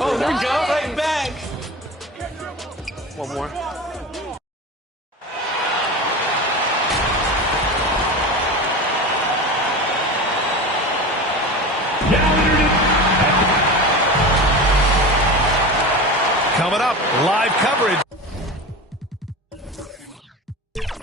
Oh, there we go. Right back. One more. Coming up, live coverage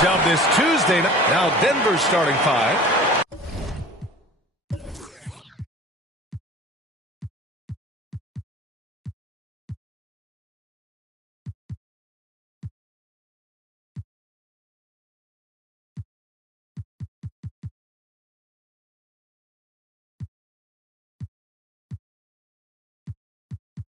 of this Tuesday night. Now Denver's starting five.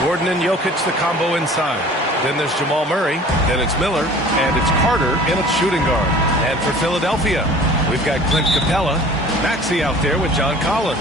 Gordon and Jokic, the combo inside. Then there's Jamal Murray. Then it's Miller. And it's Carter in at shooting guard. And for Philadelphia, we've got Clint Capella. Maxey out there with John Collins.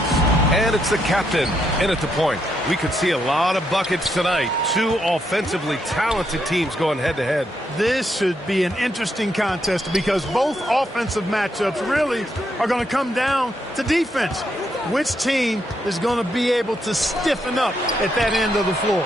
And it's the captain in at the point. We could see a lot of buckets tonight. Two offensively talented teams going head-to-head. This should be an interesting contest because both offensive matchups really are going to come down to defense. Which team is going to be able to stiffen up at that end of the floor?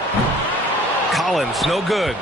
Collins, no good.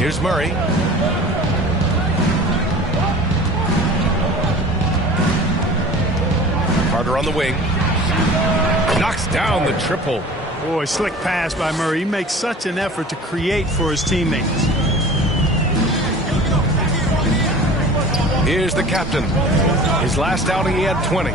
Here's Murray. Carter on the wing. Knocks down the triple. Boy, slick pass by Murray. He makes such an effort to create for his teammates. Here's the captain. His last outing, he had 20.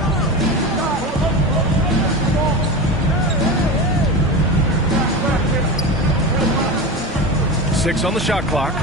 Six on the shot clock.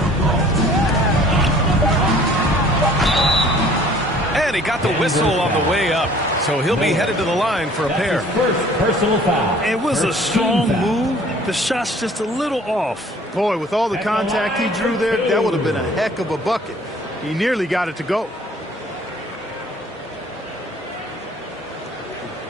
And he got the whistle on the way up. So he'll be headed to the line for a pair. First personal foul. It was a strong move. The shot's just a little off. Boy, with all the contact he drew there, that would have been a heck of a bucket. He nearly got it to go.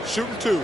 Shooting two.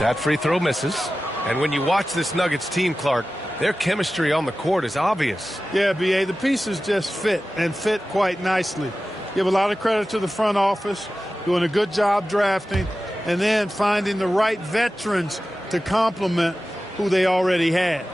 That free throw misses. And when you watch this Nuggets team, Clark, their chemistry on the court is obvious. Yeah, B.A., the pieces just fit, and fit quite nicely. Give a lot of credit to the front office, doing a good job drafting, and then finding the right veterans to complement who they already had.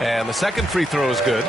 And the second free throw is good.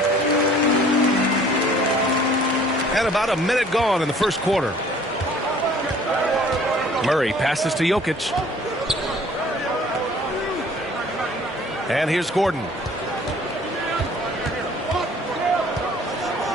And about a minute gone in the first quarter. Murray passes to Jokic. And here's Gordon.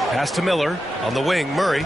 Pass to Miller on the wing. Murray.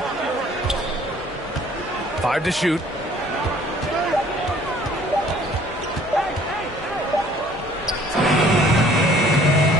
5 to shoot.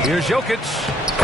Here's Jokic.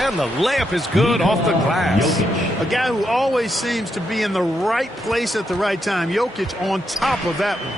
And the layup is good off the glass. A guy who always seems to be in the right place at the right time. Jokic on top of that one.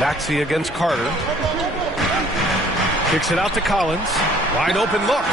Maxey against Carter. Kicks it out to Collins. Wide open look.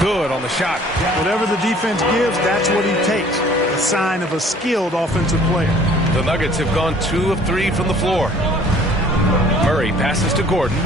Good on the shot. Whatever the defense gives, that's what he takes. A sign of a skilled offensive player. The Nuggets have gone 2 of 3 from the floor. Murray passes to Gordon.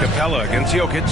Capella against Jokic.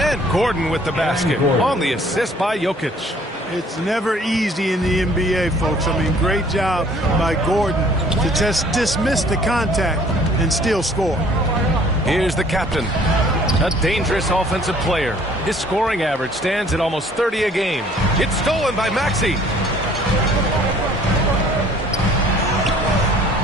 And Gordon with the basket on the assist by Jokic. It's never easy in the NBA, folks. I mean, great job by Gordon to just dismiss the contact and still score. Here's the captain, a dangerous offensive player. His scoring average stands at almost 30 a game. It's stolen by Maxey.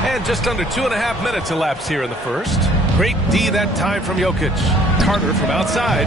And just under 2.5 minutes elapsed here in the first. Great D that time from Jokic. Carter from outside.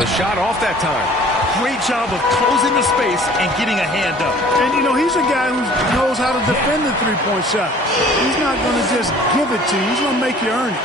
The shot off that time. Great job of closing the space and getting a hand up. And, you know, he's a guy who knows how to defend the three-point shot. He's not going to just give it to you. He's going to make you earn it.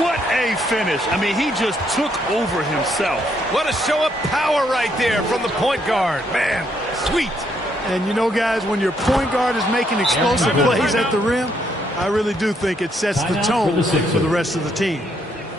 What a finish. I mean, he just took over himself. What a show of power right there from the point guard. Man, sweet. And you know, guys, when your point guard is making explosive plays at the rim, I really do think it sets the tone for the rest of the team.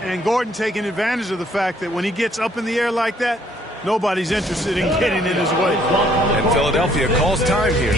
And Gordon taking advantage of the fact that when he gets up in the air like that, nobody's interested in getting in his way. And Philadelphia calls time here.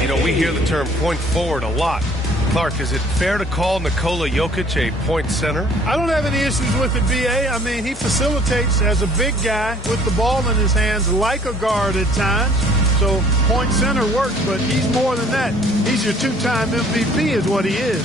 You know, we hear the term point forward a lot. Clark, is it fair to call Nikola Jokic a point center? I don't have any issues with it, B.A. I mean, he facilitates as a big guy with the ball in his hands like a guard at times. So point center works, but he's more than that. He's your two-time MVP is what he is.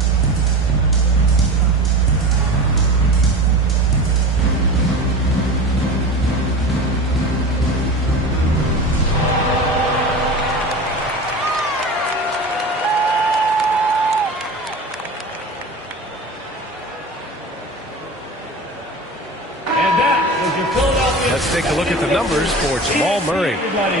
Let's take a look at the numbers for Jamal Murray. Everybody,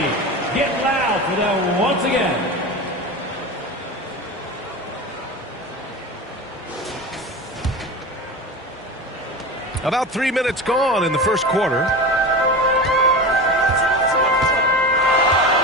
get loud for them once again. About 3 minutes gone in the first quarter.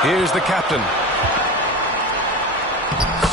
Here's the captain.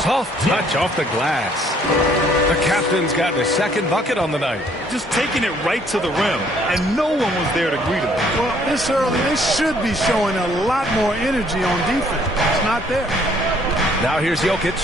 Soft touch off the glass. The captain's gotten his second bucket on the night. Just taking it right to the rim, and no one was there to greet him. Well, this early, they should be showing a lot more energy on defense. It's not there. Now here's Jokic,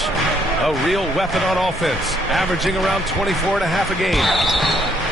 a real weapon on offense, averaging around 24 and a half a game.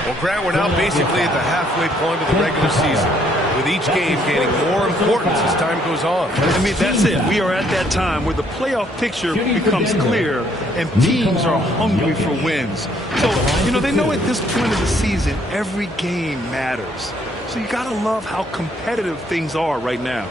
Well, Grant, we're now basically at the halfway point of the regular season, with each game gaining more importance as time goes on. I mean, that's it. We are at that time where the playoff picture becomes clear and teams are hungry for wins. So, you know, they know at this point of the season, every game matters. So you got to love how competitive things are right now.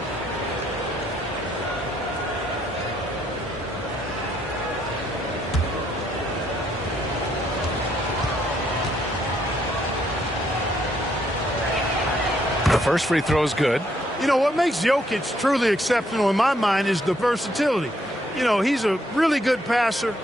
The first free throw is good. You know, what makes Jokic truly exceptional in my mind is the versatility. You know, he's a really good passer,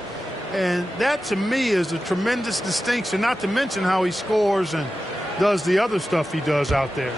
and that to me is a tremendous distinction, not to mention how he scores and does the other stuff he does out there.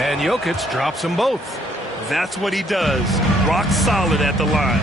And Jokic drops them both. That's what he does. Rock solid at the line.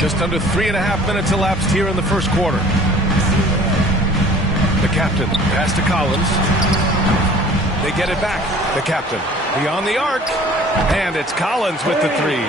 Just under 3.5 minutes elapsed here in the first quarter. The captain pass to Collins. They get it back. The captain beyond the arc. And it's Collins with the three.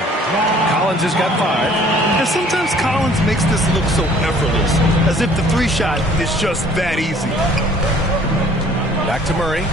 Collins has got 5. And sometimes Collins makes this look so effortless, as if the three shot is just that easy. Back to Murray.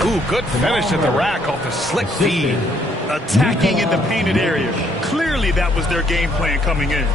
Ooh, good finish at the rack off the slick feed. Attacking in the painted area. Clearly that was their game plan coming in.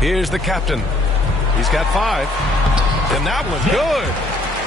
Here's the captain. He's got 5. And that one's good.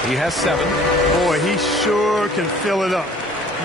He has 7. Boy, he sure can fill it up.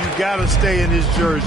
You got to stay in his jersey.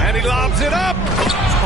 And he lobs it up.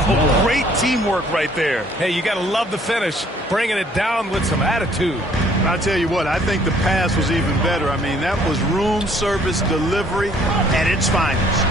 Oh, great teamwork right there. Hey, you got to love the finish. Bringing it down with some attitude. I'll tell you what, I think the pass was even better. I mean, that was room service delivery at its finest.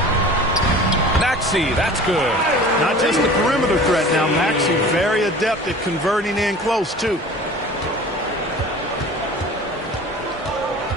Maxey, that's good. Not just the perimeter threat now. Maxey very adept at converting in close, too.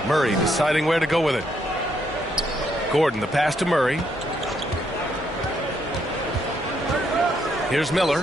Murray deciding where to go with it. Gordon, the pass to Murray. Here's Miller.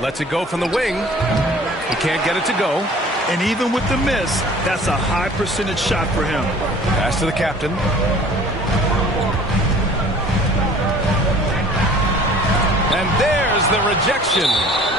Lets it go from the wing. He can't get it to go. And even with the miss, that's a high percentage shot for him. Pass to the captain. And there's the rejection.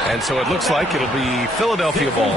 And so it looks like it'll be Philadelphia ball.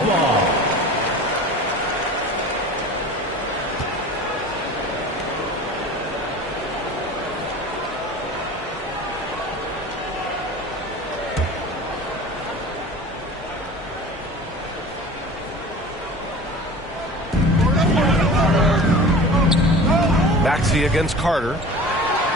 Maxey against Carter.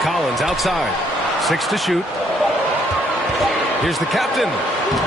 Collins outside. 6 to shoot. Here's the captain.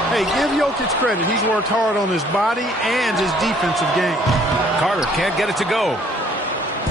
Hey, give Jokic credit. He's worked hard on his body and his defensive game. Carter can't get it to go.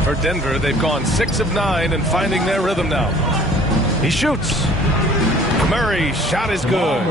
For Denver, they've gone 6 of 9 and finding their rhythm now. He shoots. Murray's shot is good.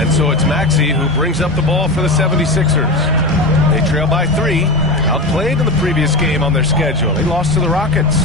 And so it's Maxey who brings up the ball for the 76ers. They trail by 3. Outplayed in the previous game on their schedule. They lost to the Rockets.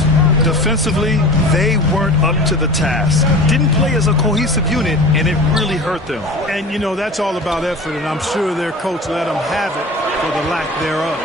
Defensively, they weren't up to the task. Didn't play as a cohesive unit, and it really hurt them. And, you know, that's all about effort, and I'm sure their coach let them have it for the lack thereof.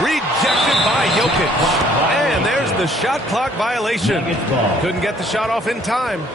Rejected by Jokic. And there's the shot clock violation. Couldn't get the shot off in time.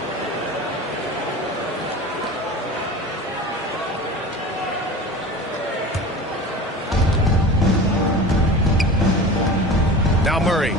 Now Murray.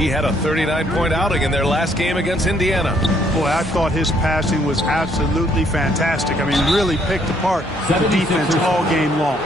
He had a 39-point outing in their last game against Indiana. Boy, I thought his passing was absolutely fantastic. I mean, really picked apart the defense all game long.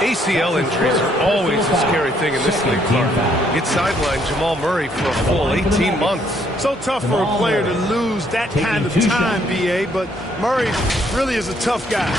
ACL injuries are always a scary thing in this league, Clark. It sidelined Jamal Murray for a full 18 months. So tough for a player to lose that kind of time, B.A., but Murray really is a tough guy.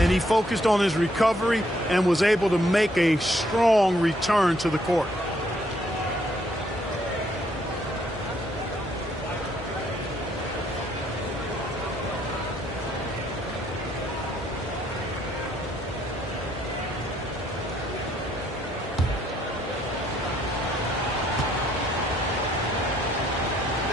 And he focused on his recovery and was able to make a strong return to the court.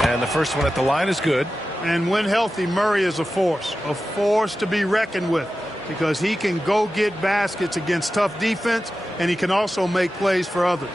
And the first one at the line is good. And when healthy, Murray is a force to be reckoned with, because he can go get baskets against tough defense, and he can also make plays for others.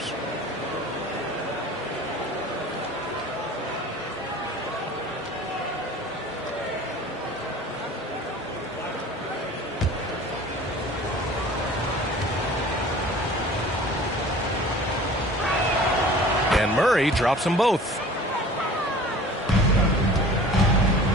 And Murray drops them both.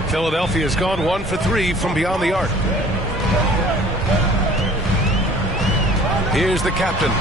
Philadelphia's gone 1 for 3 from beyond the arc. Here's the captain.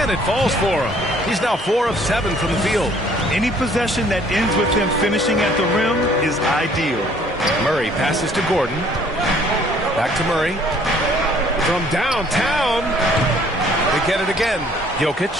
And it falls for him. He's now 4 of 7 from the field. Any possession that ends with him finishing at the rim is ideal. Murray passes to Gordon. Back to Murray. From downtown. They get it again. Jokic.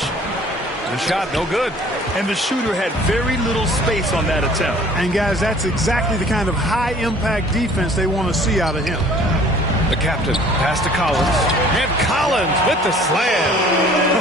The shot no good. And the shooter had very little space on that attempt. And, guys, that's exactly the kind of high-impact defense they want to see out of him. The captain pass to Collins. And Collins with the slam.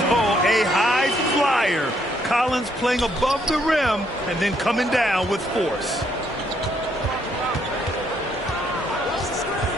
Oh, a high flyer. Collins playing above the rim and then coming down with force.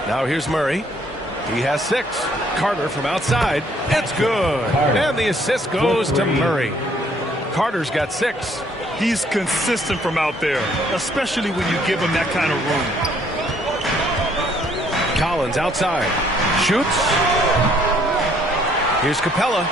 Now here's Murray. He has 6. Carter from outside. It's good. And the assist goes to Murray. Carter's got 6. He's consistent from out there, especially when you give him that kind of room. Collins outside. Shoots. Here's Capella.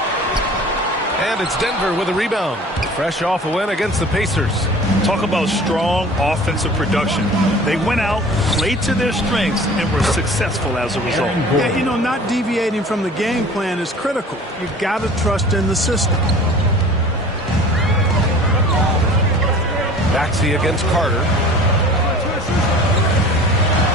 And it's Denver with a rebound. Fresh off a win against the Pacers. Talk about strong offensive production. They went out, played to their strengths, and were successful as a result. Yeah, you know, not deviating from the game plan is critical. You got to trust in the system. Maxey against Carter.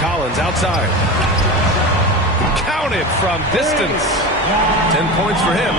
Collins outside. Counted from distance. 10 points for him.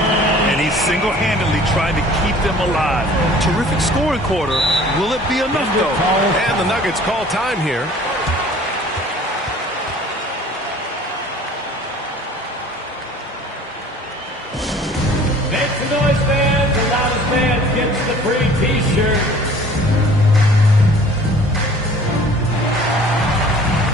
And he's single-handedly trying to keep them alive. Terrific scoring quarter. Will it be enough, though? And the Nuggets call time here. Make some noise, fans. The loudest fans gets the free T-shirt.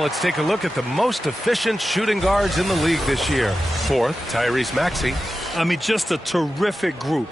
Now let's take a look at the most efficient shooting guards in the league this year. Fourth, Tyrese Maxey. I mean, just a terrific group.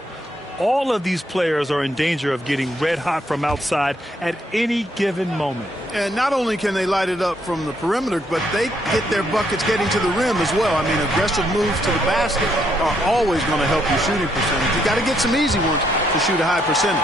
All of these players are in danger of getting red hot from outside at any given moment. And not only can they light it up from the perimeter, but they get their buckets getting to the rim as well. I mean, aggressive moves to the basket are always going to help your shooting percentage. You got to get some easy ones to shoot a high percentage.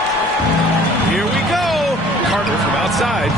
Here we go. Carter from outside.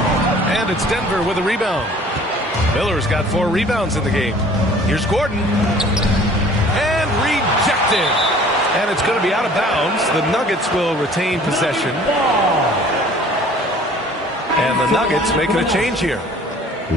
And it's Denver with a rebound. Miller's got 4 rebounds in the game. Here's Gordon. And rejected. And it's going to be out of bounds. The Nuggets will retain possession. And the Nuggets making a change here.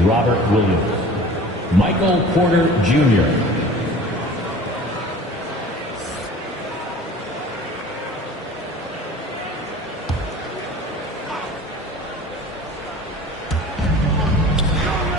Robert Williams. Michael Porter Jr.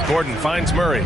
Gordon finds Murray.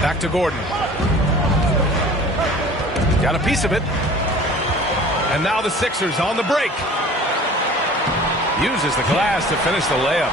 Back to Gordon. Got a piece of it. And now the Sixers on the break. Uses the glass to finish the layup.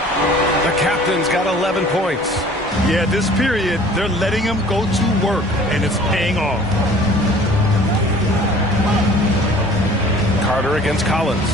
The captain's got 11 points. Yeah, this period, they're letting him go to work, and it's paying off. Carter against Collins.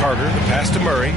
Carter, the pass to Murray.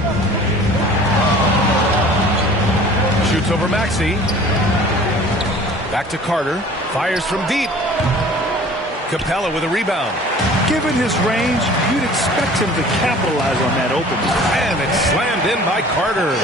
Shoots over Maxey. Back to Carter. Fires from deep. Capella with a rebound. Given his range, you'd expect him to capitalize on that opening. And it's slammed in by Carter.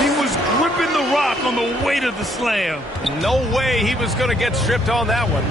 He was gripping the rock on the weight of the slam. No way he was going to get stripped on that one.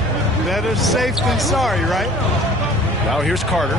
Better safe than sorry, right? Now here's Carter.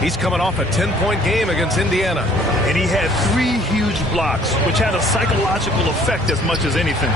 He's coming off a 10-point game against Indiana. And he had 3 huge blocks, which had a psychological effect as much as anything.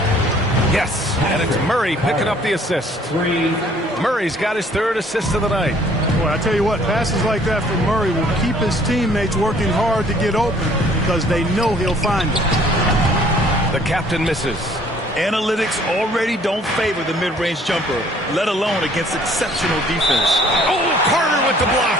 Yes, and it's Murray picking up the assist. Murray's got his 3rd assist of the night. Boy, I tell you what, passes like that from Murray will keep his teammates working hard to get open because they know he'll find it. The captain misses. Analytics already don't favor the mid-range jumper, let alone against exceptional defense. Oh, Carter with the block.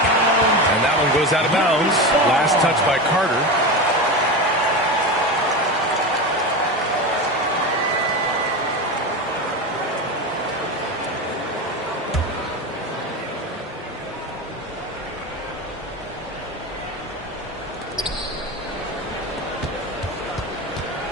And that one goes out of bounds. Last touch by Carter.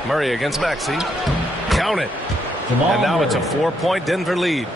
Murray against Maxey. Count it. And now it's a 4-point Denver lead.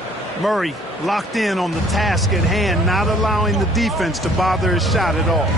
Murray locked in on the task at hand, not allowing the defense to bother his shot at all.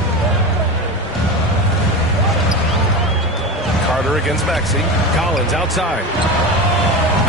Carter against Maxey. Collins outside.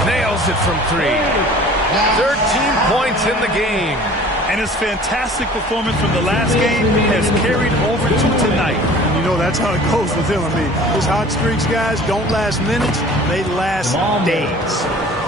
Nails it from 3. 13 points in the game. And his fantastic performance from the last game has carried over to tonight. And you know that's how it goes with him. I mean, those hot streaks, guys, don't last minutes. They last days.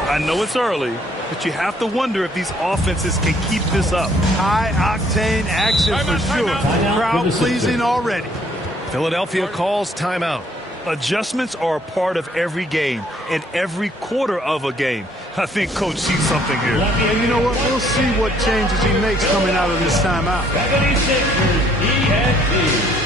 I know it's early, but you have to wonder if these offenses can keep this up. High-octane action for sure. Crowd-pleasing already. Philadelphia calls timeout. Adjustments are a part of every game and every quarter of a game. I think Coach sees something here. And you know what? We'll see what changes he makes coming out of this timeout. 76ers ENT.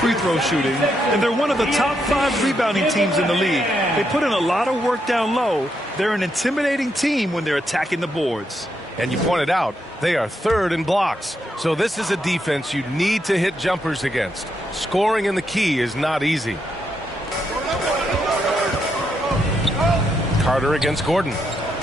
Free throw shooting, and they're one of the top 5 rebounding teams in the league. They put in a lot of work down low. They're an intimidating team when they're attacking the boards. And you pointed out, they are third in blocks. So this is a defense you need to hit jumpers against. Scoring in the key is not easy. Carter against Gordon.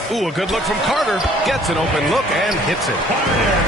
Ooh, a good look from Carter. Gets an open look and hits it.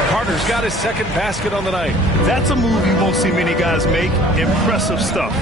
Carter's got his second basket on the night. That's a move you won't see many guys make. Impressive stuff.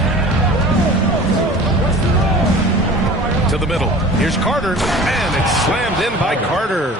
To the middle. Here's Carter, and it's slammed in by Carter.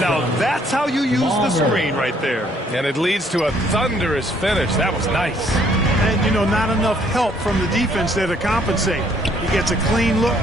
Now that's how you use the screen right there. And it leads to a thunderous finish. That was nice. And, you know, not enough help from the defense there to compensate. He gets a clean look,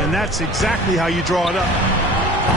and that's exactly how you draw it up.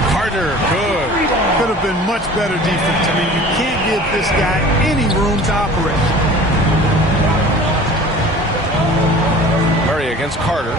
Carter, good. Could have been much better defense. I mean, you can't give this guy any room to operate. Murray against Carter.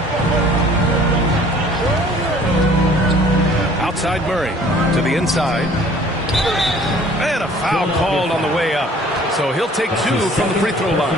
Outside Murray to the inside. And a foul called on the way up. So he'll take two from the free throw line.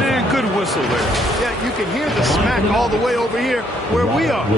Man, good whistle there. Yeah, you can hear the smack all the way over here where we are.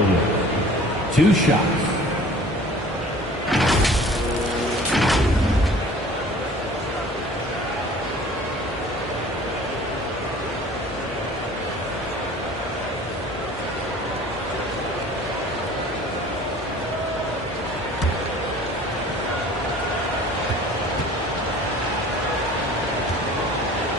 Two shots.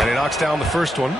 And he knocks down the first one.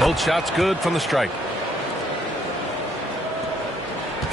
Both shots good from the stripe.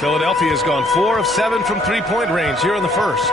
Philadelphia's gone 4 of 7 from three-point range here in the first.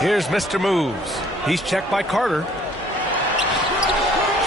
Here's Mr. Moves. He's checked by Carter.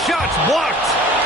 Shots blocked.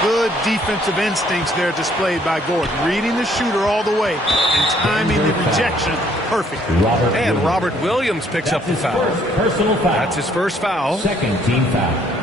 Good defensive instincts there displayed by Gordon. Reading the shooter all the way and timing the rejection perfectly. And Robert Williams picks up the foul. Personal foul. That's his first foul. Second team foul.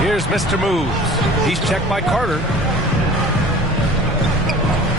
Here's Mr. Moves. He's checked by Carter.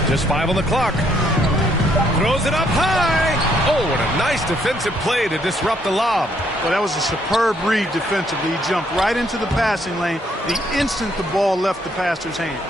Just 5 on the clock. Throws it up high. Oh, what a nice defensive play to disrupt the lob. Well, that was a superb read defensively. He jumped right into the passing lane the instant the ball left the passer's hand.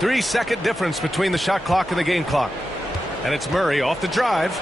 3-second difference between the shot clock and the game clock. And it's Murray off the drive.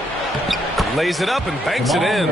Lays it up and banks it in.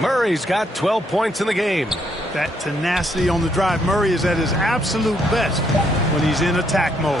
Murray's got 12 points in the game. That tenacity on the drive. Murray is at his absolute best when he's in attack mode.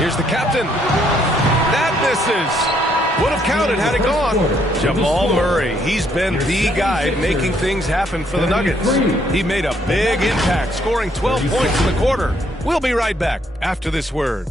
Here's the captain. That misses. Would have counted had it gone. Jamal Murray. He's been the guy making things happen for the Nuggets. He made a big impact, scoring 12 points in the quarter. We'll be right back after this word.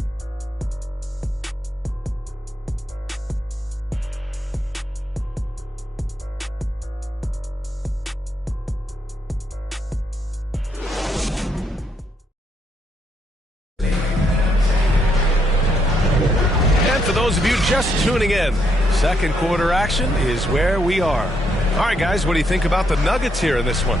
For those of you just tuning in, second quarter action is where we are. All right, guys, what do you think about the Nuggets here in this one?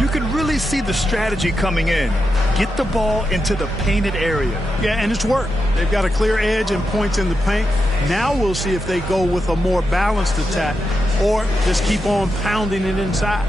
You can really see the strategy coming in. Get the ball into the painted area. Yeah, and it's worked. They've got a clear edge and points in the paint. Now we'll see if they go with a more balanced attack or just keep on pounding it inside.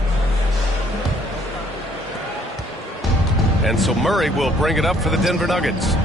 And so Murray will bring it up for the Denver Nuggets.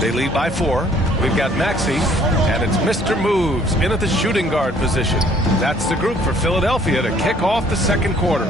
They lead by 4. We've got Maxey, and it's Mr. Moves in at the shooting guard position. That's the group for Philadelphia to kick off the second quarter.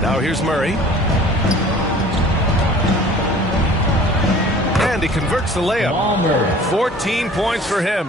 Now here's Murray. And he converts the layup. 14 points for him.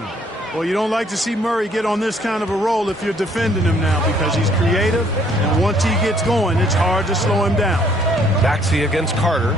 Well, you don't like to see Murray get on this kind of a roll if you're defending him now because he's creative, and once he gets going, it's hard to slow him down. Maxey against Carter.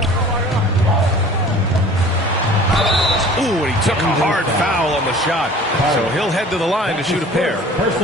Ooh, and he took a hard foul on the shot. So he'll head to the line to shoot a pair.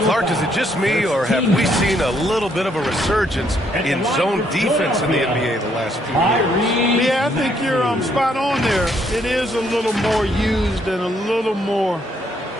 Clark, is it just me, or have we seen a little bit of a resurgence in zone defense in the NBA the last few years? Yeah, I think you're spot on there. It is a little more used and a little more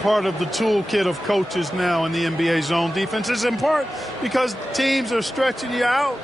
part of the toolkit of coaches now in the NBA. Zone defense is in part because teams are stretching you out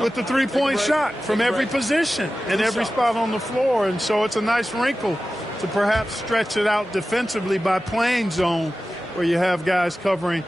with the three-point shot from every position and every spot on the floor. And so it's a nice wrinkle to perhaps stretch it out defensively by playing zone, where you have guys covering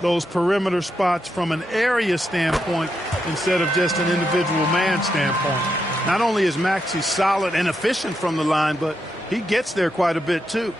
those perimeter spots from an area standpoint instead of just an individual man standpoint. Not only is Maxey solid and efficient from the line, but he gets there quite a bit too.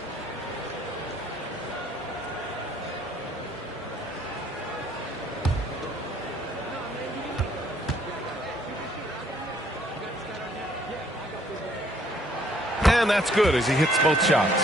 And that's good as he hits both shots.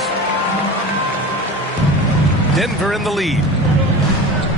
Denver in the lead.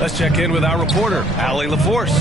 Let's check in with our reporter, Allie LaForce.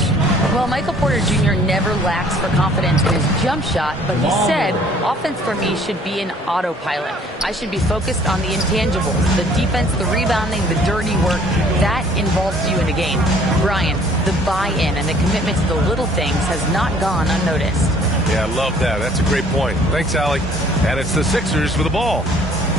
Well, Michael Porter Jr. never lacks for confidence in his jump shot, but he said offense for me should be an autopilot. I should be focused on the intangibles, the defense, the rebounding, the dirty work. That involves you in a game. Brian, the buy-in and the commitment to the little things has not gone unnoticed. Yeah, I love that. That's a great point. Thanks, Allie. And it's the Sixers with the ball.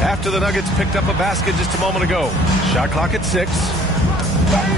After the Nuggets picked up a basket just a moment ago. Shot clock at 6.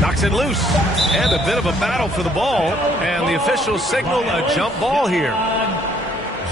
Knocks it loose. And a bit of a battle for the ball. And the officials signal a jump ball here.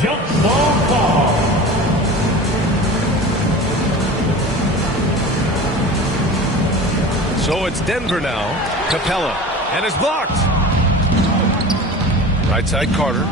Jump ball. So it's Denver now. Capella. And it's blocked. Right side Carter.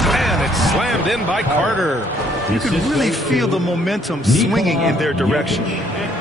And it's slammed in by Carter. You can really feel the momentum swinging in their direction.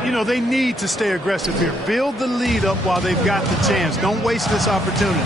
You know, they need to stay aggressive here. Build the lead up while they've got the chance. Don't waste this opportunity.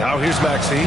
Now here's Maxey.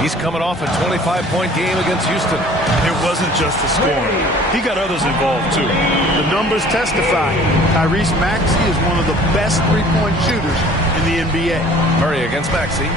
He's coming off a 25-point game against Houston. It wasn't just the scoring. He got others involved, too. The numbers testify. Tyrese Maxey is one of the best three-point shooters in the NBA. Murray against Maxey.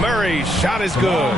Murray's shot is good.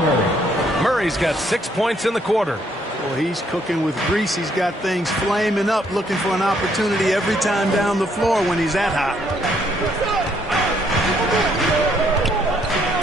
Murray's got 6 points in the quarter. Well, he's cooking with grease. He's got things flaming up, looking for an opportunity every time down the floor when he's that hot.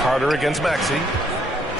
Carter against Maxey.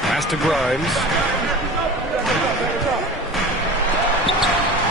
Pass to Grimes.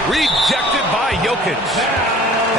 Rejected by Jokic.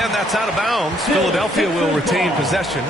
And that's out of bounds. Philadelphia will retain possession.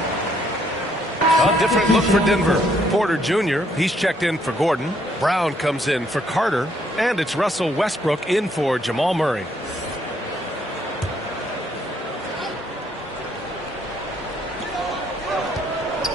A different look for Denver. Porter Jr., he's checked in for Gordon. Brown comes in for Carter. And it's Russell Westbrook in for Jamal Murray.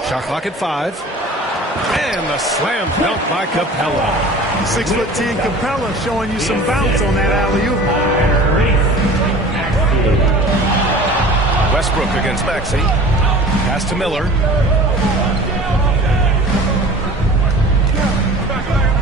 Shot clock at 5. And the slam dunk by Capella. 6'10" Capella showing you some bounce on that alley-oop. Westbrook against Maxey. Pass to Miller.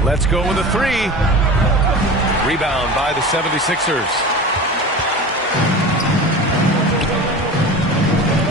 Let's go with a 3. Rebound by the 76ers.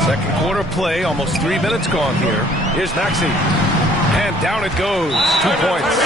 Second quarter play, almost 3 minutes gone here. Here's Maxey. And down it goes. 2 points.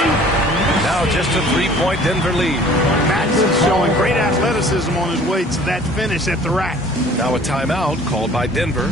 Now just a 3-point Denver lead. Maxey's showing great athleticism on his way to that finish at the rack. Now a timeout called by Denver.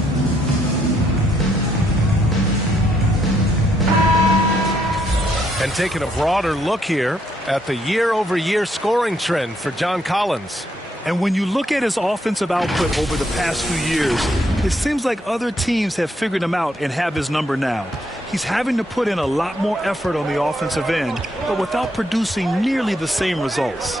And taking a broader look here at the year-over-year scoring trend for John Collins. And when you look at his offensive output over the past few years, it seems like other teams have figured him out and have his number now. He's having to put in a lot more effort on the offensive end, but without producing nearly the same results.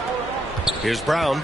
Here's Brown.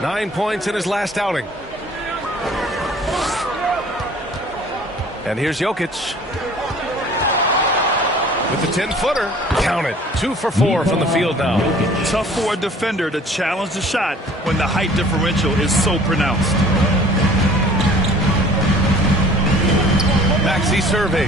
9 points in his last outing. And here's Jokic. With the 10-footer. Count it. 2 for 4 from the field now. Tough for a defender to challenge the shot when the height differential is so pronounced. Maxey surveys.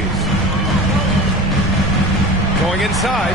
Going inside.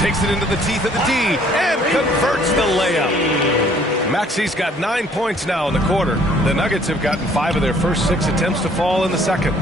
Takes it into the teeth of the D. And converts the layup. Maxey's got 9 points now in the quarter. The Nuggets have gotten 5 of their first 6 attempts to fall in the second.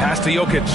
Pass to Jokic.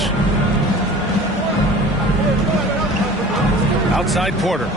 Outside Porter.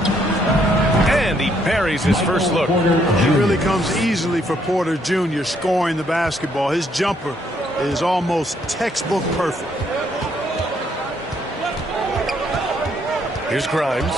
And he buries his first look. It really comes easily for Porter Jr. scoring the basketball. His jumper is almost textbook perfect. Here's Grimes.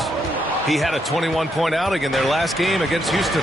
He had a 21-point outing in their last game against Houston.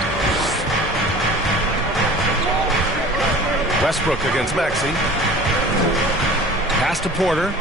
Westbrook against Maxey. Pass to Porter.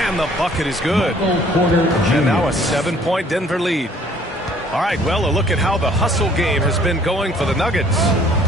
And the bucket is good. And now a 7-point Denver lead. All right, well, a look at how the hustle game has been going for the Nuggets.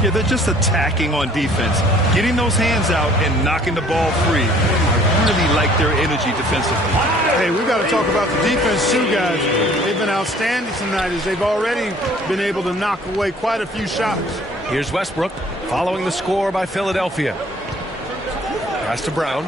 Yeah, they're just attacking on defense. Getting those hands out and knocking the ball free. I really like their energy defensively. Hey, we've got to talk about the defense too, guys. They've been outstanding tonight as they've already been able to knock away quite a few shots. Here's Westbrook following the score by Philadelphia. Pass to Brown.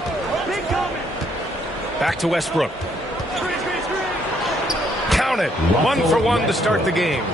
Back to Westbrook. Count it. 1 for 1 to start the game.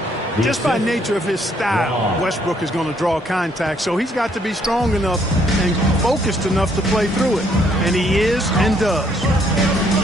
Just by nature of his style, Westbrook is going to draw contact, so he's got to be strong enough and focused enough to play through it. And he is and does.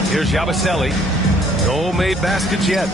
Here's Yabusele. No made baskets yet.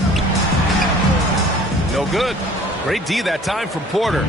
No good. Great D that time from Porter.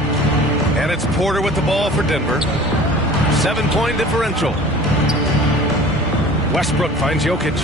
And it's Porter with the ball for Denver. 7-point differential. Westbrook finds Jokic.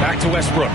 Back to Westbrook.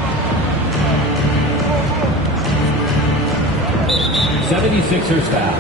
76ers foul.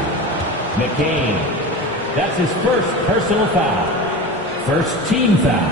McCain. That's his first personal foul. First team foul.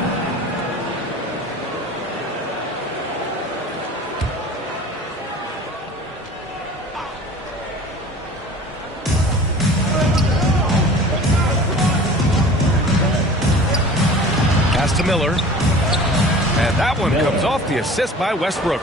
Pass to Miller. And that one comes off the assist by Westbrook.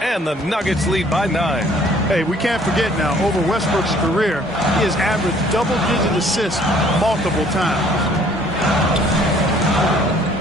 And the Nuggets lead by 9. Hey, we can't forget now, over Westbrook's career, he has averaged double-digit assists multiple times.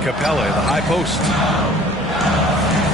Capella, the high post.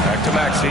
Back to Maxey.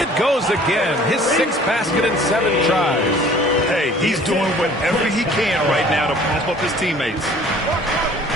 It goes again. His 6th basket in 7 tries. Hey, he's doing whatever he can right now to pump up his teammates.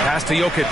Pass to Jokic.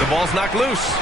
The ball's knocked loose.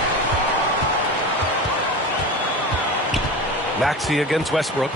Maxey against Westbrook.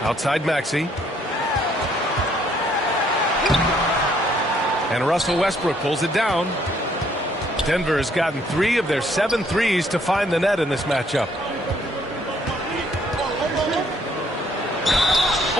Outside Maxey. And Russell Westbrook pulls it down. Denver has gotten 3 of their 7 threes to find the net in this matchup.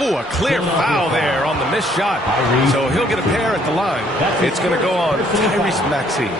Oh, a clear foul there on the missed shot. So he'll get a pair at the line. It's going to go on Tyrese Maxey.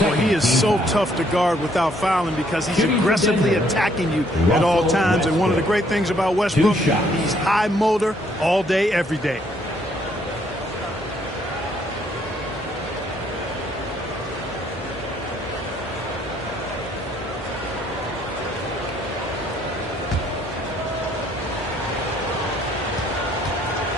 Well, he is so tough to guard without fouling because he's aggressively attacking you at all times. And one of the great things about Westbrook, he's high motor all day, every day.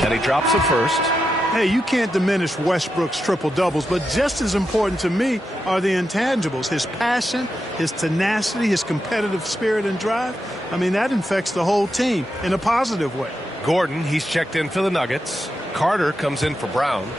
And he drops the first. Hey, you can't diminish Westbrook's triple-doubles, but just as important to me are the intangibles. His passion, his tenacity, his competitive spirit and drive. I mean, that infects the whole team in a positive way. Gordon, he's checked in for the Nuggets. Carter comes in for Brown.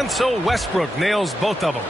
And so Westbrook nails both of them.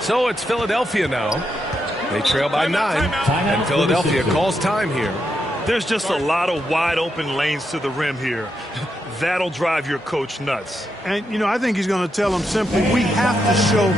So it's Philadelphia now. They trail by 9, and Philadelphia calls time here. There's just a lot of wide open lanes to the rim here. That'll drive your coach nuts. And, you know, I think he's going to tell them simply, we have to show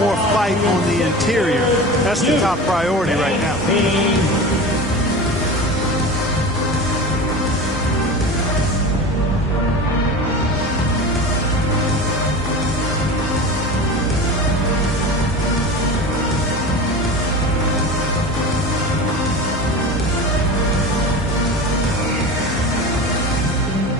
more fight on the interior. That's the top priority right now.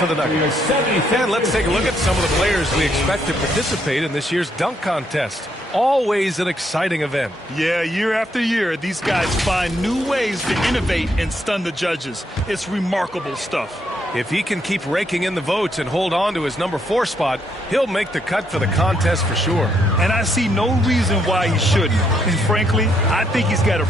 For the Nuggets. And let's take a look at some of the players we expect to participate in this year's dunk contest. Always an exciting event. Yeah, year after year, these guys find new ways to innovate and stun the judges. It's remarkable stuff. If he can keep raking in the votes and hold on to his number 4 spot, he'll make the cut for the contest for sure. And I see no reason why he shouldn't. And frankly, I think he's got a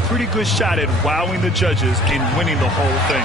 pretty good shot at wowing the judges and winning the whole thing.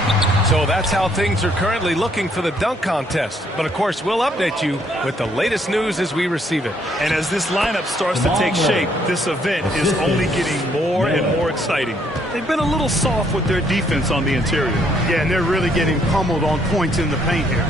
So that's how things are currently looking for the dunk contest. But of course, we'll update you with the latest news as we receive it. And as this lineup starts to take shape, this event is only getting more and more exciting. They've been a little soft with their defense on the interior. Yeah, and they're really getting pummeled on points in the paint here.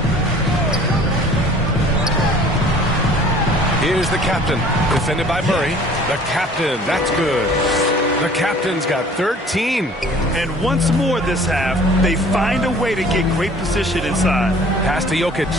Here's the captain, defended by Murray. The captain, that's good. The captain's got 13. And once more this half, they find a way to get great position inside. Pass to Jokic.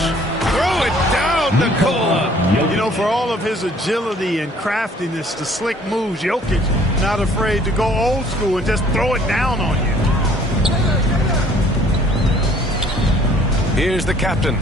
Throw it down, Nikola. You know, for all of his agility and craftiness, the slick moves, Jokic not afraid to go old school and just throw it down on you. Here's the captain.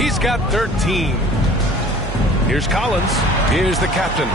He's got 13. Here's Collins. Here's the captain.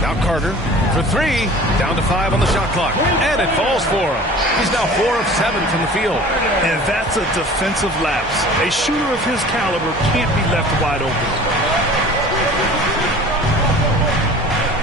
Now Carter for 3. Down to 5 on the shot clock. And it falls for him. He's now 4 of 7 from the field. And that's a defensive lapse. A shooter of his caliber can't be left wide open.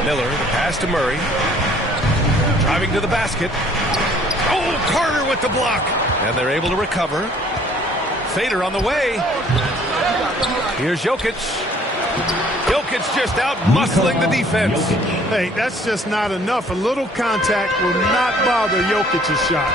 Miller, the pass to Murray. Driving to the basket. Oh, Carter with the block. And they're able to recover. Fader on the way. Here's Jokic. Jokic just out muscling the defense. Hey, that's just not enough. A little contact will not bother Jokic's shot.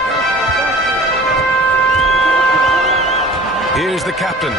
Here's the captain.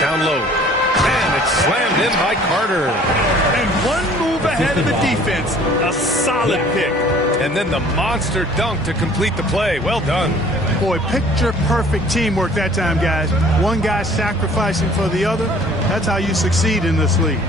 Down low. And it's slammed in by Carter. And one move ahead of the defense. A solid pick. And then the monster dunk to complete the play. Well done. Boy, picture-perfect teamwork that time, guys. One guy sacrificing for the other. That's how you succeed in this league.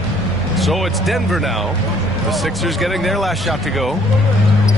So it's Denver now. The Sixers getting their last shot to go.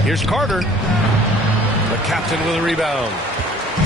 Here's Carter. The captain with a rebound.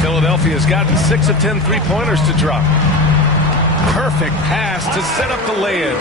Philadelphia's gotten 6 of 10 three-pointers to drop. Perfect pass to set up the lay-in.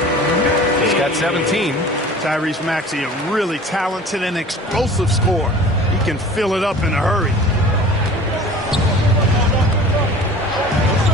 He's got 17. Tyrese Maxey, a really talented and explosive scorer. He can fill it up in a hurry.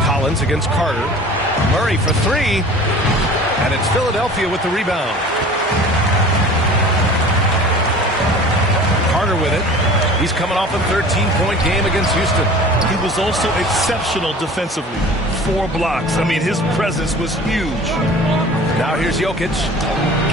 Collins against Carter. Murray for 3. And it's Philadelphia with the rebound. Carter with it. He's coming off a 13-point game against Houston. He was also exceptional defensively. 4 blocks. I mean, his presence was huge. Now here's Jokic.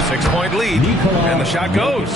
6-point lead. And the shot goes.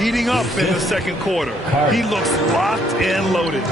Heating up in the second quarter. He looks locked and loaded.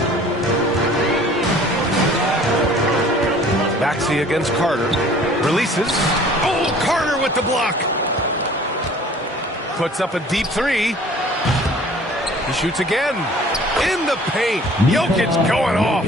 Maxey against Carter. Releases. Oh, Carter with the block. Puts up a deep 3. He shoots again. In the paint. Jokic going off.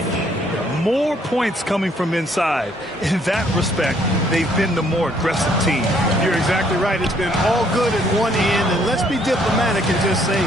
More points coming from inside. In that respect, they've been the more aggressive team. You're exactly right. It's been all good at one end, and let's be diplomatic and just say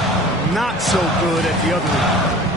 not so good at the other end.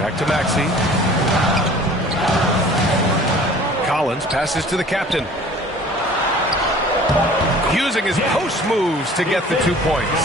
Back to Maxey. Collins passes to the captain. Using his post moves to get the 2 points.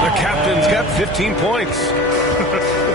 The captain's got 15 points.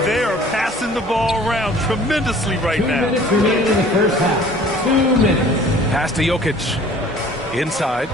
They are passing the ball around tremendously right now. 2 minutes remaining in the first half. 2 minutes. Pass to Jokic. Inside.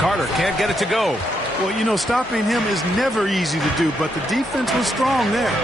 Carter can't get it to go. Well, you know, stopping him is never easy to do, but the defense was strong there.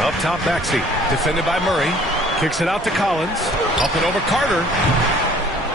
Up top, Maxey. Defended by Murray. Kicks it out to Collins. Up and over Carter.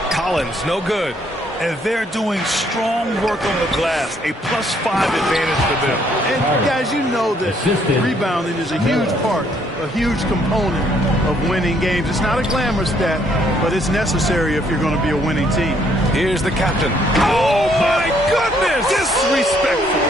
Collins, no good. And they're doing strong work on the glass. A +5 advantage for them. And guys, you know that rebounding is a huge part, a huge component of winning games. It's not a glamour stat, but it's necessary if you're going to be a winning team. Here's the captain. Oh, my goodness! Disrespectful.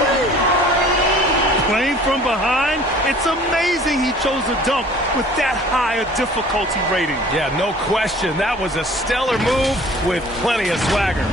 Playing from behind, it's amazing he chose a dunk with that high a difficulty rating. Yeah, no question. That was a stellar move with plenty of swagger.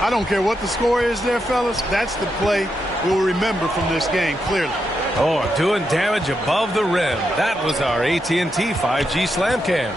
I don't care what the score is there, fellas. That's the play we'll remember from this game, clearly. Oh, doing damage above the rim. That was our AT&T 5G Slam Cam.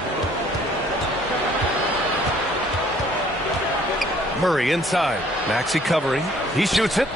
Murray inside. Maxey covering. He shoots it.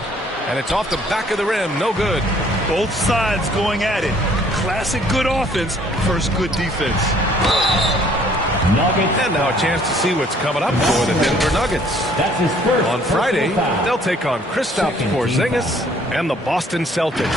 And it's off the back of the rim. No good. Both sides going at it. Classic good offense versus good defense. Nuggets. And now a chance to see what's coming up for the Denver Nuggets. That's his first. On Friday, they'll take on Kristaps Porzingis and the Boston Celtics.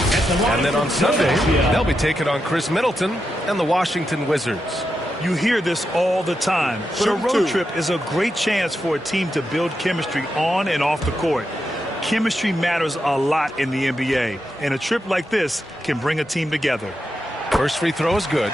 And then on Sunday, they'll be taking on Chris Middleton and the Washington Wizards. You hear this all the time, but a road trip is a great chance for a team to build chemistry on and off the court. Chemistry matters a lot in the NBA, and a trip like this can bring a team together. First free throw is good.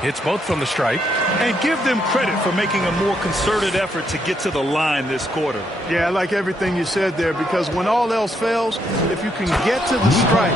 Hits both from the stripe. And give them credit for making a more concerted effort to get to the line this quarter. Yeah, I like everything you said there, because when all else fails, if you can get to the stripe,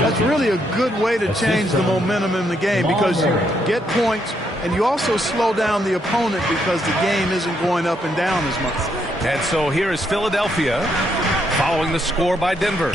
that's really a good way to change the momentum in the game, because you get points and you also slow down the opponent because the game isn't going up and down as much. And so here is Philadelphia following the score by Denver.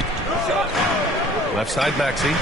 Left side, Maxey.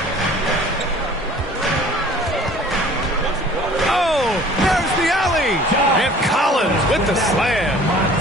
There's the alley, and Collins with the slam.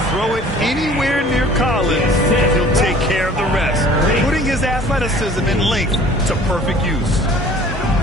Throw it anywhere near Collins, he'll take care of the rest, putting his athleticism and length to perfect use.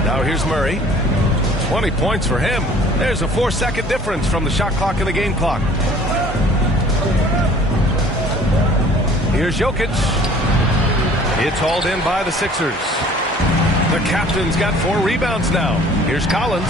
Now here's Murray. 20 points for him. There's a 4-second difference from the shot clock and the game clock. Here's Jokic. It's hauled in by the Sixers. The captain's got 4 rebounds now. Here's Collins.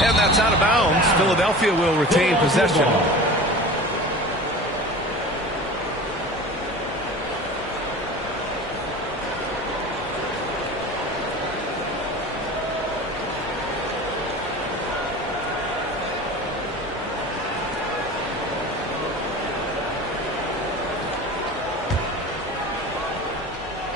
And that's out of bounds. Philadelphia will retain possession.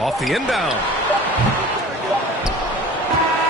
Off the inbound.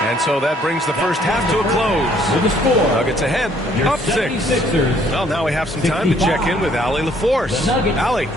And so that brings the first half to a close. With the score, Nuggets ahead, up 6. Well, now we have some time to check in with Allie LaForce. Allie.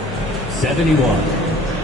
71.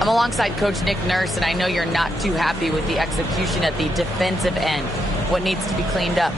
I'm alongside Coach Nick Nurse, and I know you're not too happy with the execution at the defensive end. What needs to be cleaned up?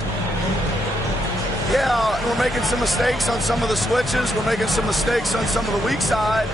Yeah, we're making some mistakes on some of the switches. We're making some mistakes on some of the weak side.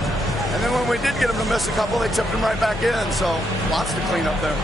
And then when we did get them to miss a couple, they tipped them right back in. So lots to clean up there.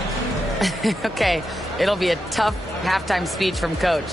Okay, it'll be a tough halftime speech from Coach.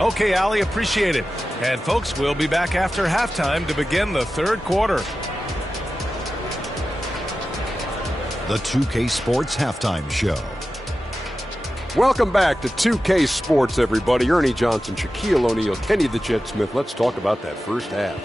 Okay, Allie, appreciate it. And folks, we'll be back after halftime to begin the third quarter. The 2K Sports Halftime Show. Welcome back to 2K Sports, everybody. Ernie Johnson, Shaquille O'Neal, Kenny the Jet Smith. Let's talk about that first half.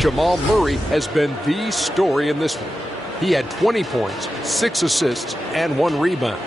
Jamal Murray has been the story in this one. He had 20 points, 6 assists, and 1 rebound.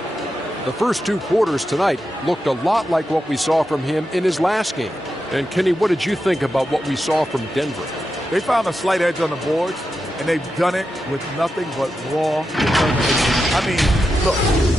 The first 2 quarters tonight looked a lot like what we saw from him in his last game. And Kenny, what did you think about what we saw from Denver? They found a slight edge on the boards, and they've done it with nothing but raw determination. I mean, look,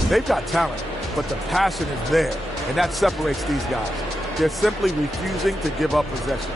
they've got talent, but the passion is there, and that separates these guys. They're simply refusing to give up possession.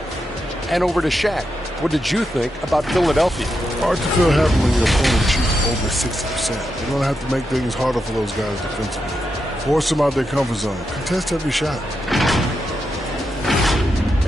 And over to Shaq. What did you think about Philadelphia? Hard to feel happy when your opponent shoots over 60%. You're going to have to make things harder for those guys defensively. Force them out their comfort zone. Contest every shot.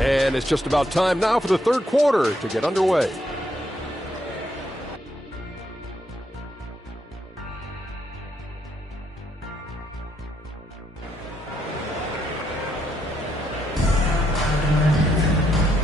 And it's just about time now for the third quarter to get underway.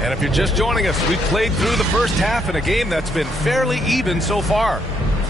And if you're just joining us, we played through the first half in a game that's been fairly even so far.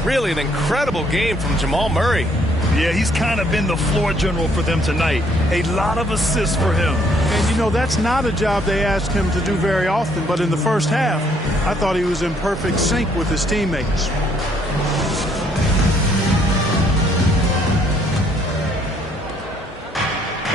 Really an incredible game from Jamal Murray. Yeah, he's kind of been the floor general for them tonight. A lot of assists for him. And, you know, that's not a job they ask him to do very often. But in the first half, I thought he was in perfect sync with his teammates.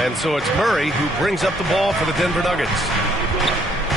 And so it's Murray who brings up the ball for the Denver Nuggets.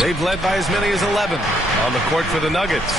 They've led by as many as 11 on the court for the Nuggets.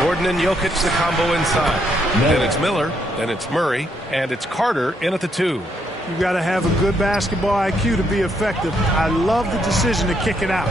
Gordon and Jokic, the combo inside. Then it's Miller, then it's Murray, and it's Carter in at the 2. You've got to have a good basketball IQ to be effective. I love the decision to kick it out.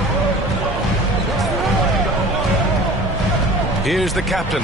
Here's the captain.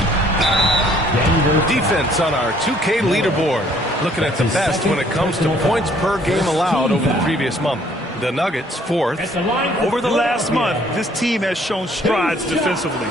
Defense on our 2K leaderboard. Looking at the best when it comes to points per game allowed over the previous month. The Nuggets, 4th. Over the last month, this team has shown strides defensively.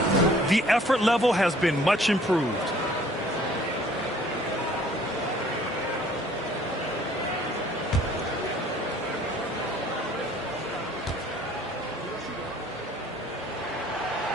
The effort level has been much improved.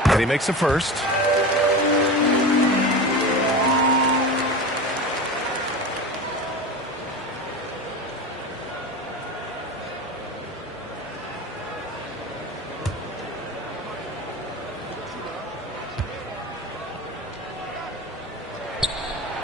And he makes the first.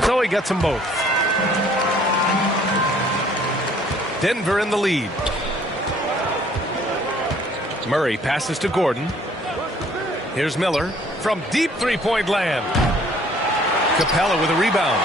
So he gets them both. Denver in the lead. Murray passes to Gordon. Here's Miller from deep three-point land. Capella with a rebound.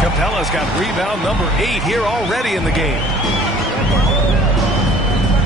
Capella's got rebound number 8 here already in the game.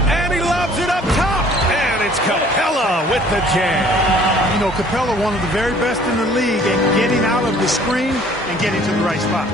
And he lobs it up top. And it's Capella with the jam. You know, Capella, one of the very best in the league at getting out of the screen and getting to the right spot.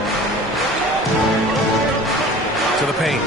To the paint.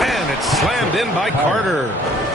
And it's slammed in by Carter.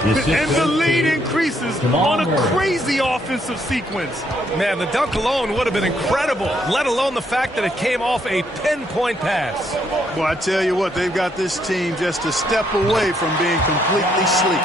And the lead increases on a crazy offensive sequence. Man, the dunk alone would have been incredible, let alone the fact that it came off a pinpoint pass. Well, I tell you what, they've got this team just a step away from being completely sleep.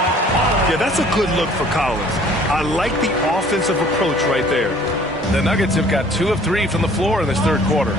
Yeah, that's a good look for Collins. I like the offensive approach right there. The Nuggets have got 2 of 3 from the floor in this third quarter.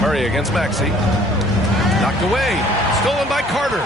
Murray against Maxey. Knocked away. Stolen by Carter.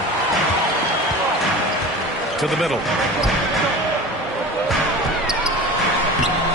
To the middle.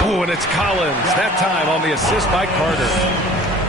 Oh, and it's Collins. That time on the assist by Carter.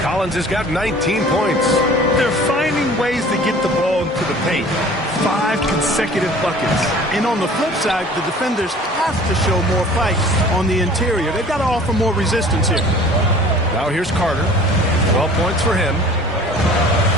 Collins has got 19 points. They're finding ways to get the ball into the paint. 5 consecutive buckets. And on the flip side, the defenders have to show more fight on the interior. They've got to offer more resistance here. Now here's Carter. 12 points for him.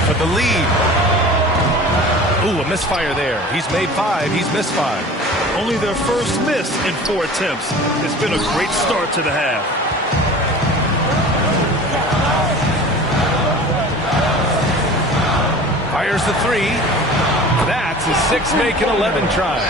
For the lead. Ooh, a misfire there. He's made 5. He's missed 5. Only their first miss in 4 attempts. It's been a great start to the half. Fires the 3. That's his 6th make in 11 tries.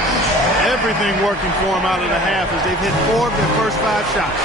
Everything working for him out of the half as they've hit 4 of their first 5 shots.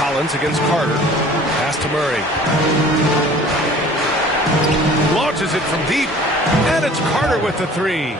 Collins against Carter. Pass to Murray. Launches it from deep. And it's Carter with the 3.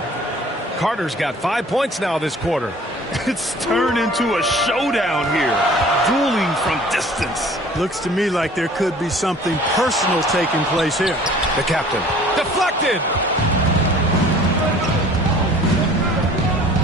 Carter's got 5 points now this quarter. It's turned into a showdown here. Dueling from distance. Looks to me like there could be something personal taking place here. The captain. Deflected!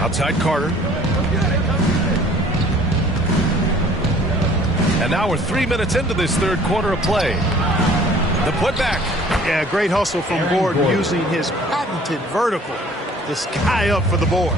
Outside Carter. And now we're 3 minutes into this third quarter of play. The putback. Yeah, great hustle from Gordon using his patented vertical to sky up for the board.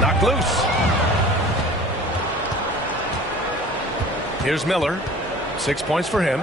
Knocked loose. Here's Miller. 6 points for him.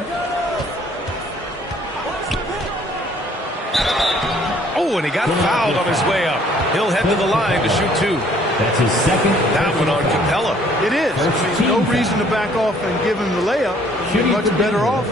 Oh, and he got fouled on his way up. He'll head to the line to shoot 2. That's his second. That one on Capella. It is. No reason to back off and give him the layup. You're much better off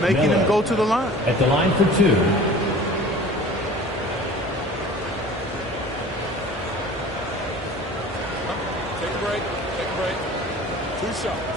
making him go to the line. At the line for 2. Take a break. Take a break. 2 shots.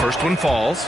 First one falls.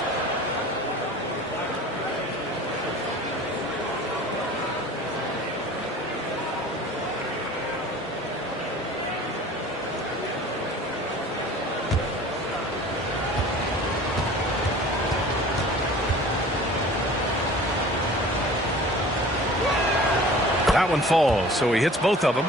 That one falls, so he hits both of them.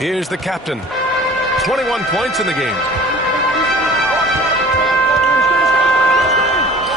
Here's the captain. 21 points in the game.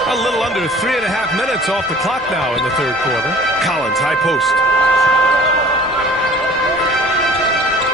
A little under 3.5 minutes off the clock now in the third quarter. Collins, high post.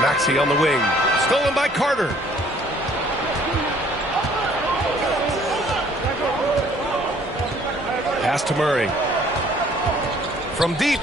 Maxey on the wing. Stolen by Carter. Pass to Murray. From deep.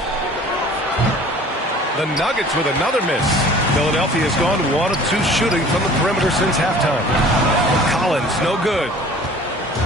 The Nuggets with another miss. Philadelphia has gone 1 of 2 shooting from the perimeter since halftime. Collins, no good.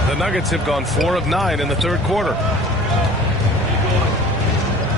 The Nuggets have gone 4 of 9 in the third quarter.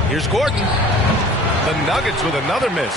Here's Gordon. The Nuggets with another miss.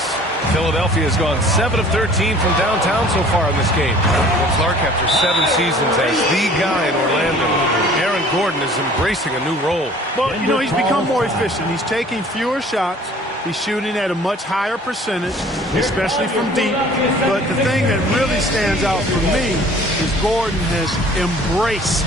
Philadelphia has gone 7 of 13 from downtown so far in this game. Well, Clark, after 7 seasons as the guy in Orlando, Aaron Gordon is embracing a new role. Well, you know, he's become more efficient. He's taking fewer shots. He's shooting at a much higher percentage, especially from deep. But the thing that really stands out for me is Gordon has embraced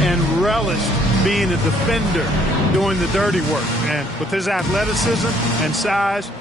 and relished being a defender, doing the dirty work. And with his athleticism and size,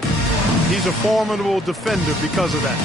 he's a formidable defender because of that.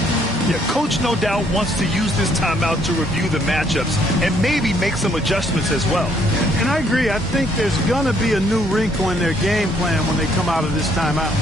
Yeah, Coach no doubt wants to use this timeout to review the matchups and maybe make some adjustments as well. And I agree. I think there's going to be a new wrinkle in their game plan when they come out of this timeout.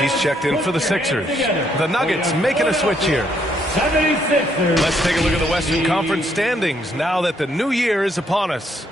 He's checked in for the Sixers. The Nuggets making a switch here. 76ers. Let's take a look at the Western Conference standings now that the new year is upon us.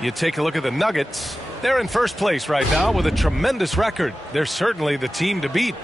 You take a look at the Nuggets. They're in first place right now with a tremendous record. They're certainly the team to beat.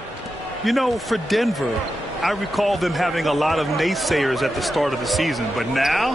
You know, for Denver, I recall them having a lot of naysayers at the start of the season, but now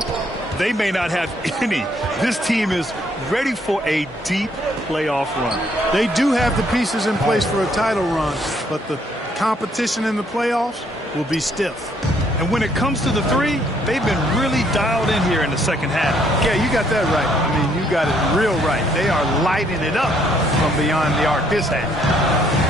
they may not have any. This team is ready for a deep playoff run. They do have the pieces in place for a title run, but the competition in the playoffs will be stiff. And when it comes to the three, they've been really dialed in here in the second half. Yeah, you got that right. I mean, you got it real right. They are lighting it up from beyond the arc this half.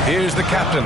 Here's the captain.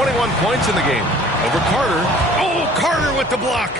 21 points in the game. Over Carter. Oh, Carter with the block.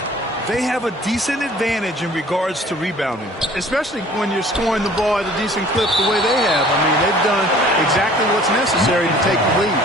They have a decent advantage in regards to rebounding. Especially when you're scoring the ball at a decent clip the way they have. I mean, they've done exactly what's necessary to take the lead.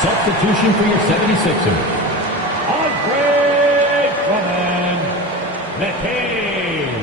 Substitution for your 76er. Andre Drummond McCabe.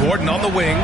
Gordon on the wing.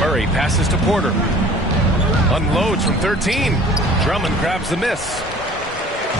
Murray passes to Porter. Unloads from 13. Drummond grabs the miss.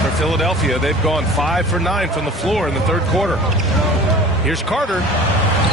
For Philadelphia, they've gone 5 for 9 from the floor in the third quarter. Here's Carter.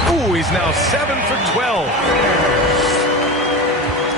Ooh, he's now 7 for 12.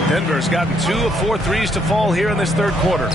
Denver's gotten 2 of 4 threes to fall here in this third quarter.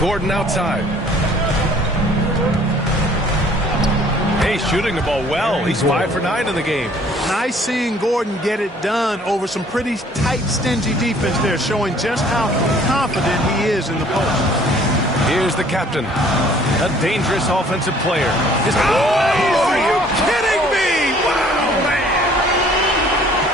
Gordon outside. Hey, shooting the ball well. He's 5 for 9 in the game. Nice seeing Gordon get it done over some pretty tight, stingy defense there, showing just how confident he is in the post. Here's the captain, a dangerous offensive player. Are you kidding me? Wow, man.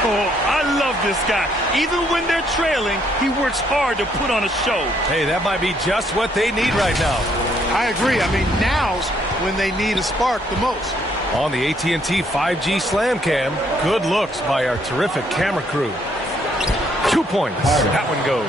Oh, I love this guy. Even when they're trailing, he works hard to put on a show. Hey, that might be just what they need right now. I agree. I mean, now's when they need a spark the most. On the AT&T 5G Slam Cam, good looks by our terrific camera crew. 2 points. That one goes.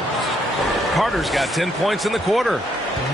Carter's got 10 points in the quarter.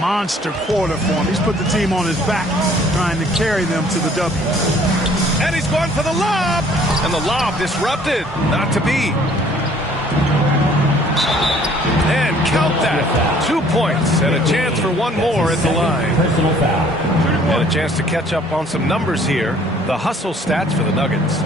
Monster quarter for him. He's put the team on his back, trying to carry them to the W. And he's going for the lob. And the lob disrupted. Not to be. And count that. 2 points and a chance for one more at the line. Personal foul. And a chance to catch up on some numbers here. The hustle stats for the Nuggets.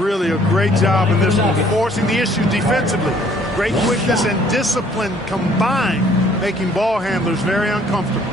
Really a great job in this one, forcing the issue defensively. Great quickness and discipline combined, making ball handlers very uncomfortable.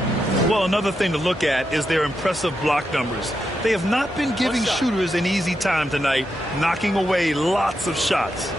Well, another thing to look at is their impressive block numbers. They have not been giving shooters an easy time tonight, knocking away lots of shots.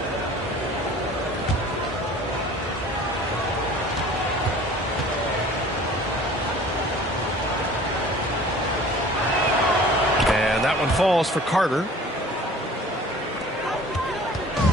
And that one falls for Carter.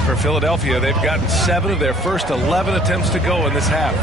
For Philadelphia, they've gotten 7 of their first 11 attempts to go in this half.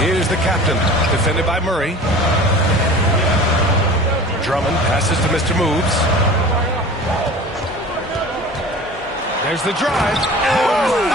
Here's the captain, defended by Murray. Drummond passes to Mr. Moves. There's the drive. Oh,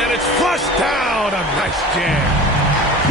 and it's flushed down. A nice jam.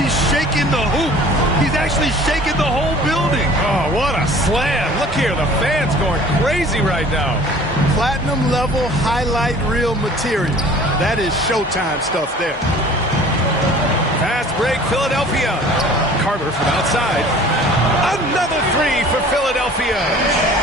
He's shaking the hoop. He's actually shaking the whole building. Oh, what a slam. Look here, the fans going crazy right now. Platinum level highlight reel material. That is Showtime stuff there. Fast break, Philadelphia. Carter from outside. Another 3 for Philadelphia.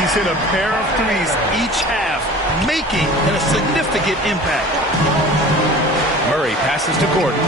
He's hit a pair of threes each half, making a significant impact. Murray passes to Gordon.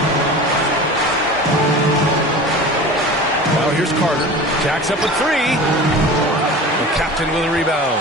Now here's Carter. Jacks up a 3. The captain with a rebound.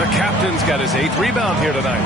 The captain's got his 8th rebound here tonight.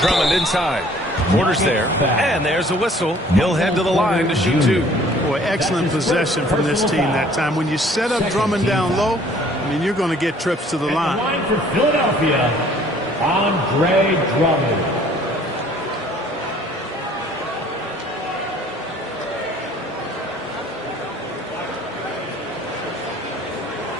Drummond inside. Porter's there. And there's a whistle. He'll head to the line to shoot 2. Boy, excellent possession from this team that time. When you set up Drummond down low, I mean, you're going to get trips to the line. Line for Philadelphia, Andre Drummond.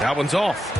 That one's off.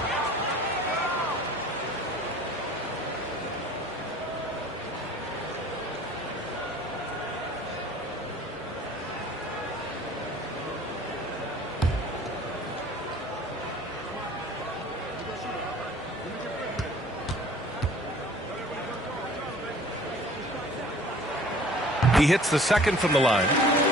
He hits the second from the line.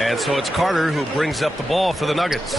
And so it's Carter who brings up the ball for the Nuggets.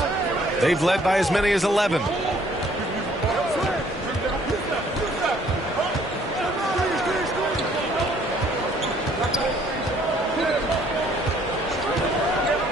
They've led by as many as 11.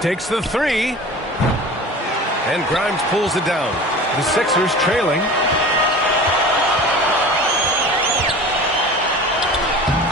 Takes the three. And Grimes pulls it down. The Sixers trailing.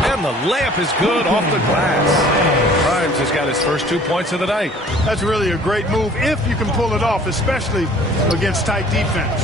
And the layup is good off the glass. Grimes has got his first 2 points of the night. That's really a great move if you can pull it off, especially against tight defense.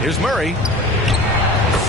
Here's Murray.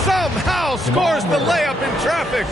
Somehow scores the layup in traffic.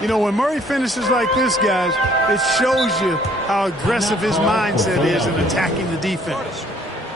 You know, when Murray finishes like this, guys, it shows you how aggressive his mindset is in attacking the defense.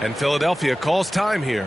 And Philadelphia calls time here.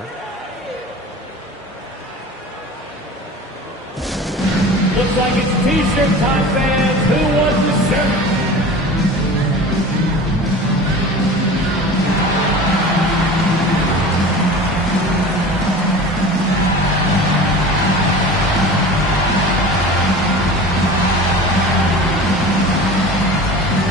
Looks like it's T-shirt time, fans. Who wants the shirt?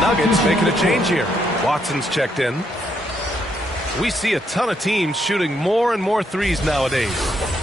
Nuggets making a change here. Watson's checked in. We see a ton of teams shooting more and more threes nowadays.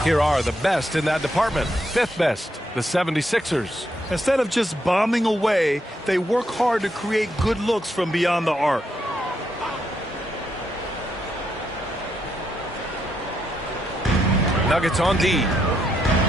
Here are the best in that department. Fifth best, the 76ers. Instead of just bombing away, they work hard to create good looks from beyond the arc. Nuggets on D.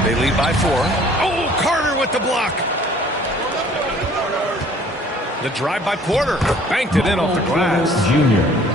They lead by 4. Oh, Carter with the block. The drive by Porter. Banked it in off the glass.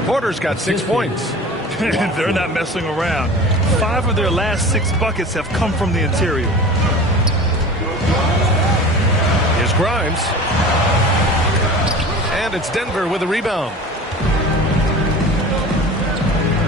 Porter's got 6 points. They're not messing around. 5 of their last 6 buckets have come from the interior. Here's Grimes. And it's Denver with a rebound.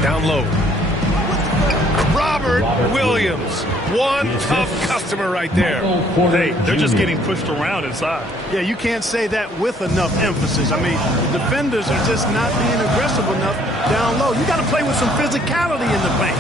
Down low. Robert Williams. One tough customer right there. Hey, they're just getting pushed around inside. Yeah, you can't say that with enough emphasis. I mean, the defenders are just not being aggressive enough down low. You got to play with some physicality in the paint.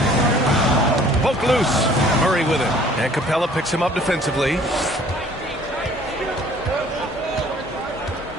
Poke loose. Murray with it. And Capella picks him up defensively.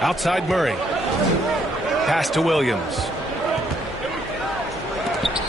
Outside Murray. Pass to Williams.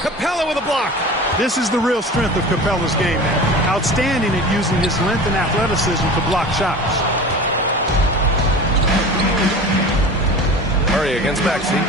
Capella with a block. This is the real strength of Capella's game, man. Outstanding at using his length and athleticism to block shots. Murray against Maxey.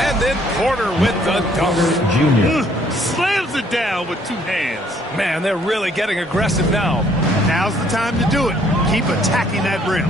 And then Porter with the dunk. Slams it down with 2 hands. Man, they're really getting aggressive now. Now's the time to do it. Keep attacking that rim.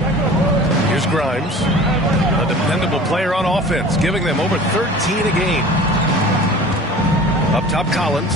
Here's Grimes, a dependable player on offense, giving them over 13 a game. Up top, Collins.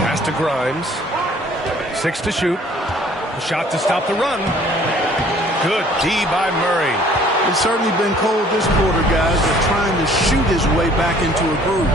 Pass to Grimes. 6 to shoot. A shot to stop the run. Good D by Murray. It's certainly been cold this quarter, guys, but trying to shoot his way back into a groove.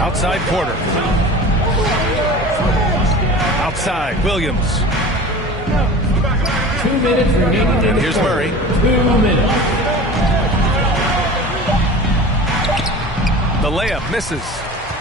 Outside Porter. Outside Williams. 2 minutes remaining. And here's Murray. 2 minutes. The layup misses.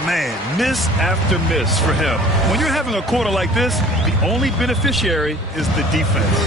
Man, miss after miss for him. When you're having a quarter like this, the only beneficiary is the defense.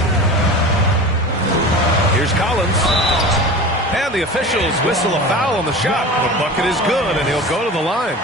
Here's Collins. And the officials whistle a foul on the shot. The bucket is good, and he'll go to the line.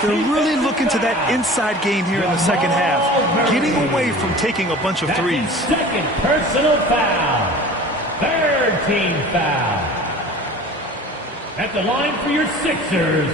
They're really looking to that inside game here in the second half, getting away from taking a bunch of threes. Second personal foul. Third team foul. At the line for your Sixers,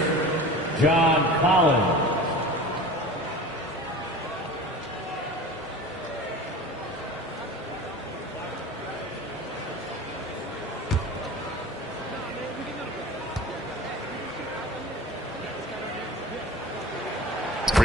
John Collins.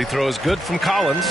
Free throw is good from Collins.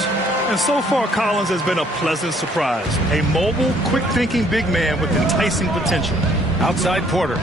And so far, Collins has been a pleasant surprise. A mobile, quick-thinking big man with enticing potential. Outside Porter.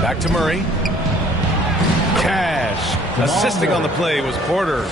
Back to Murray. Cash. Assisting on the play was Porter.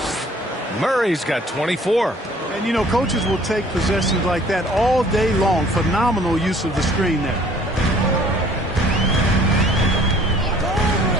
Murray's got 24. And, you know, coaches will take possessions like that all day long. Phenomenal use of the screen there.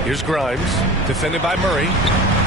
Here's Grimes, defended by Murray.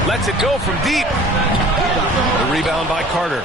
Lets it go from deep. The rebound by Carter.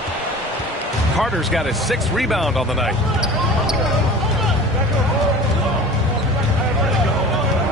Carter's got his 6th rebound on the night.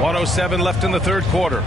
1:07 left in the third quarter.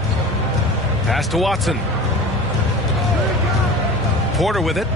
Pass to Watson. Porter with it.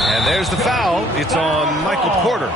And there's the foul. It's on Michael Porter.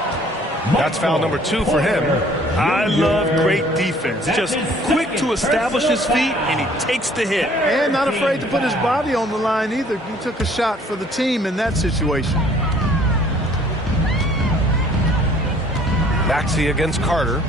That's foul number 2 for him. I love great defense. Just quick to establish his feet, and he takes the hit. And not afraid to put his body on the line either. He took a shot for the team in that situation. Maxey against Carter.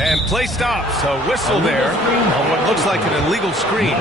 And play stops. A whistle there on what looks like an illegal screen.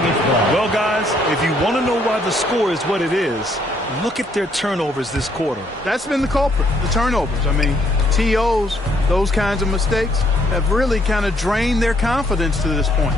Well, guys, if you want to know why the score is what it is, look at their turnovers this quarter. That's been the culprit, the turnovers. I mean, TOs, those kinds of mistakes have really kind of drained their confidence to this point.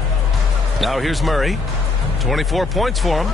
Now here's Murray. 24 points for him.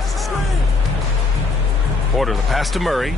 Porter, the pass to Murray.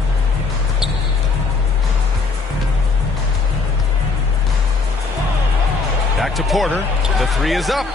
Back to Porter. The 3 is up.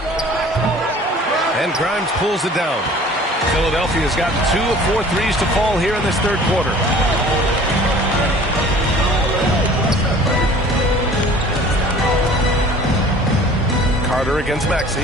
And Grimes pulls it down. Philadelphia's gotten 2 of 4 threes to fall here in this third quarter. Carter against Maxey.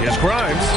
Here's Grimes.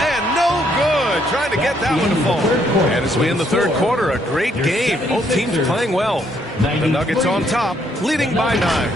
And no good. Trying to get that one to fall. And as we end the third quarter, a great game. Both teams playing well. The Nuggets on top, leading by 9.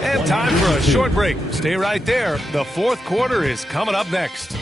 And time for a short break. Stay right there. The fourth quarter is coming up next.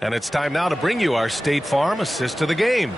And it's time now to bring you our State Farm assist of the game.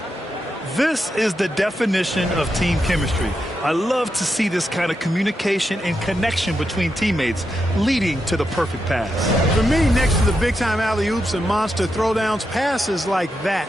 This is the definition of team chemistry. I love to see this kind of communication and connection between teammates leading to the perfect pass. For me, next to the big-time alley-oops and monster throwdowns, passes like that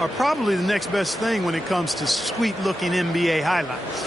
are probably the next best thing when it comes to sweet-looking NBA highlights.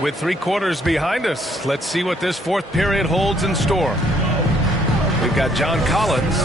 With 3 quarters behind us, let's see what this fourth period holds in store. We've got John Collins.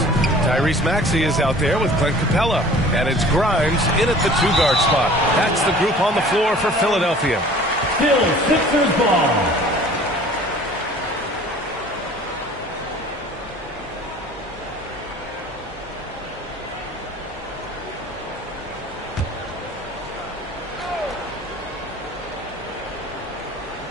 Tyrese Maxey is out there with Clint Capella. And it's Grimes in at the 2-guard spot. That's the group on the floor for Philadelphia. Still Sixers ball.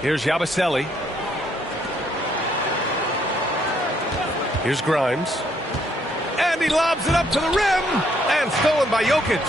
Here's Yabusele. Here's Grimes. And he lobs it up to the rim. And stolen by Jokic.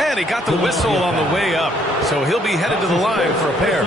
And he got the whistle on the way up. So he'll be headed to the line for a pair.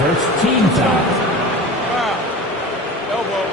First team foul. Elbow.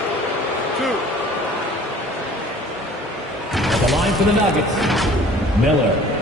2. At the line for the Nuggets, Miller.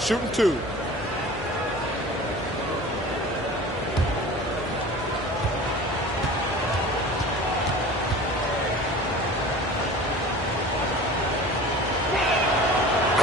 Shooting 2.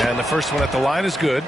And the first one at the line is good.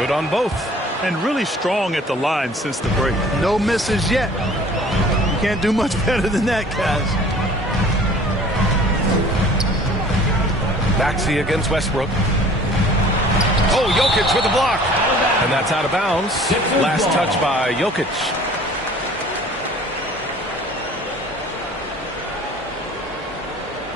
Good on both. and really strong at the line since the break. No misses yet. You can't do much better than that, guys. Maxey against Westbrook. Oh, Jokic with the block. And that's out of bounds. Last touch by Jokic.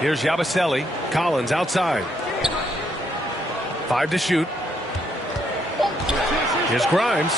Here's Yabusele. Collins outside. 5 to shoot. Here's Grimes.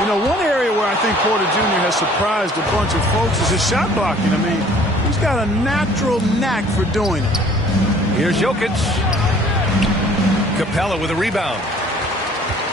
You know, one area where I think Porter Jr. has surprised a bunch of folks is his shot blocking. I mean, he's got a natural knack for doing it. Here's Jokic. Capella with a rebound.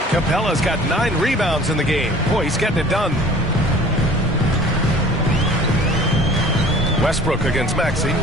Capella's got 9 rebounds in the game. Boy, he's getting it done. Westbrook against Maxey.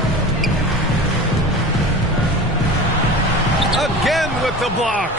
Again with the block.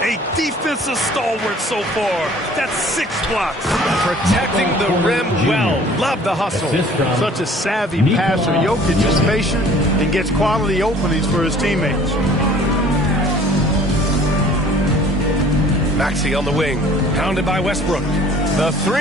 A defensive stalwart so far. That's 6 blocks. Protecting the rim well. Love the hustle. Such a savvy passer. Jokic is patient and gets quality openings for his teammates. Maxey on the wing. Pounded by Westbrook. The 3.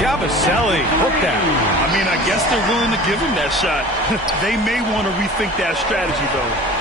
Yabusele. Hooked that. I mean, I guess they're willing to give him that shot. They may want to rethink that strategy, though.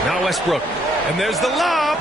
Now Westbrook. And there's the lob.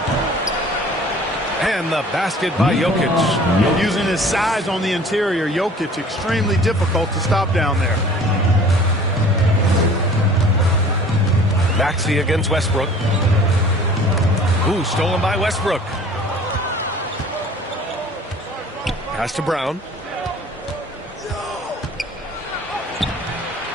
And the basket by Jokic. Using his size on the interior, Jokic extremely difficult to stop down there. Maxey against Westbrook. Ooh, stolen by Westbrook. Pass to Brown.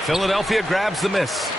Philadelphia grabs the miss.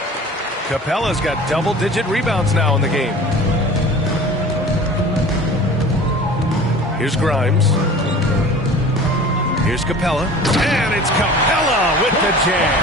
Capella's got double-digit rebounds now in the game. Here's Grimes. Here's Capella. And it's Capella with the jam.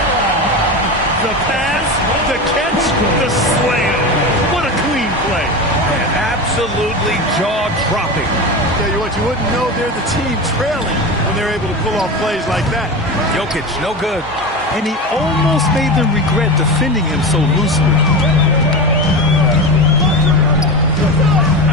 The pass, the catch, the slam. What a clean play. And absolutely jaw-dropping. Tell you what, you wouldn't know they're the team trailing when they're able to pull off plays like that. Jokic, no good. And he almost made them regret defending him so loosely.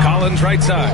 Collins right side.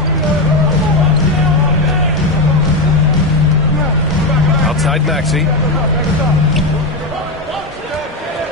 Outside Maxey.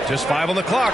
Just 5 on the clock.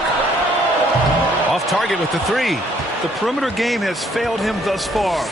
Off target with the 3. The perimeter game has failed him thus far.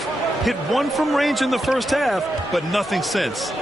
Hit 1 from range in the first half, but nothing since.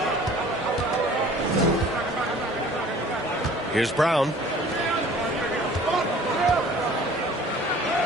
Here's Brown.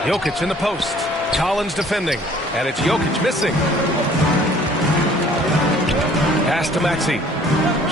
Jokic in the post. Collins defending. And it's Jokic missing. Pass to Maxey.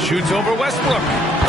Shoots over Westbrook.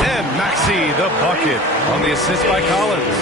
And Maxey the bucket on the assist by Collins.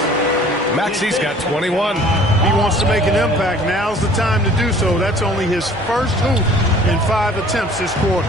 Maxey's got 21. He wants to make an impact. Now's the time to do so. That's only his first hoop in 5 attempts this quarter.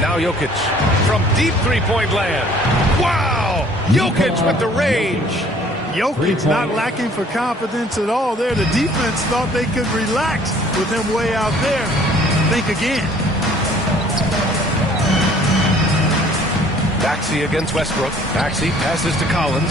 Now Jokic from deep three-point land. Wow! Jokic with the range. Jokic not lacking for confidence at all there. The defense thought they could relax with him way out there. Think again. Maxey against Westbrook. Maxey passes to Collins.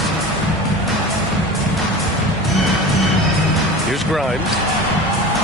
Here's Grimes.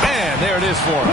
And there it is for him.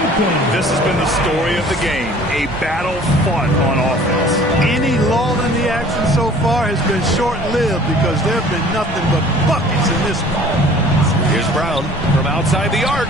This has been the story of the game. A battle fought on offense. Any lull in the action so far has been short-lived because there have been nothing but buckets in this one. Here's Brown from outside the arc.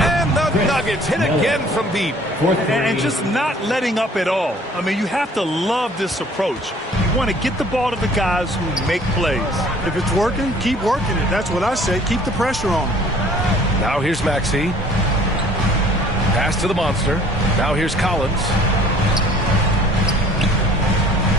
And the Nuggets hit again from deep. And just not letting up at all. I mean, you have to love this approach. You want to get the ball to the guys who make plays. If it's working, keep working it. That's what I say. Keep the pressure on them. Now here's Maxey. Pass to the monster. Now here's Collins.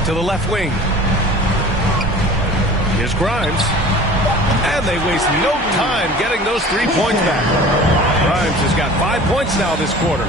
To the left wing. Here's Grimes. And they waste no time getting those 3 points back. Grimes has got 5 points now this quarter.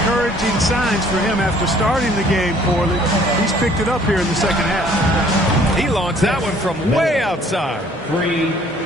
Encouraging signs for him after starting the game poorly. He's picked it up here in the second half. He launched that one from way outside.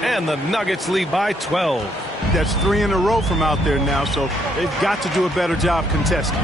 And the Nuggets lead by 12. lead. That's 3 in a row from out there now, so they've got to do a better job contesting.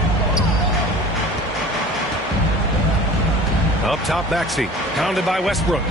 Up top, Maxey, pounded by Westbrook.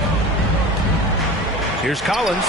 Here's Collins.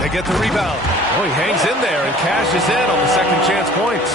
They get the rebound. Oh, he hangs in there and cashes in on the second chance points.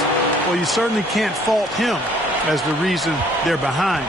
Well, you certainly can't fault him as the reason they're behind.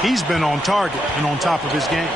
He's been on target and on top of his game.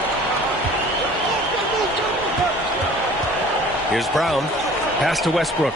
Here's Brown. Pass to Westbrook.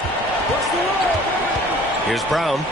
Here's Brown.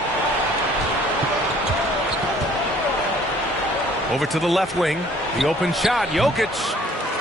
Over to the left wing. The open shot. Jokic.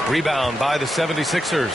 Rebound by the 76ers.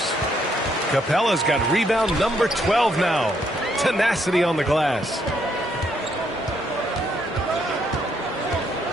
Capella's got rebound number 12 now. Tenacity on the glass.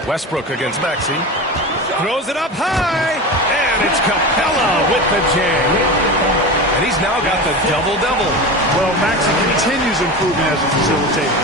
Westbrook against Maxey. Throws it up high. And it's Capella with the jam. And he's now got the double-double. Well, Maxey continues improving as a facilitator,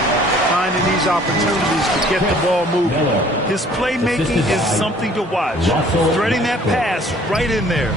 finding these opportunities to get the ball moving. His playmaking is something to watch. Threading that pass right in there.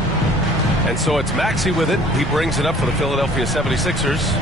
And so it's Maxey with it. He brings it up for the Philadelphia 76ers.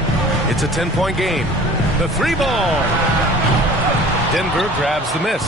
It's a 10-point game. The 3-ball. Denver grabs the miss.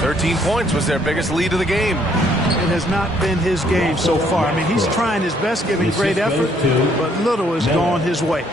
13 points was their biggest lead of the game. It has not been his game so far. I mean, he's trying his best, giving great effort, but little has gone his way.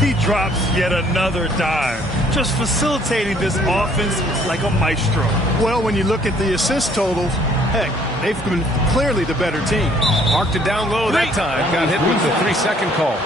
He drops yet another dime, just facilitating this offense like a maestro. Well, when you look at the assist totals, heck, they've been clearly the better team. Marked it down low that time. Got hit with the 3-second call.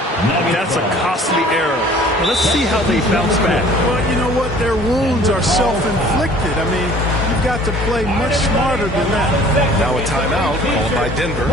That's a costly error. Well, let's see how they bounce back. Well, you know what? Their wounds are self-inflicted. I mean, you've got to play much smarter than that. Now a timeout called by Denver.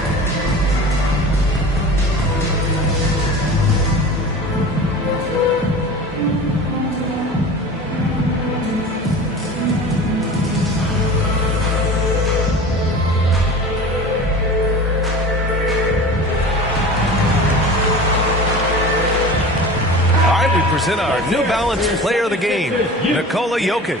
In our New Balance player of the game, Nikola Jokic.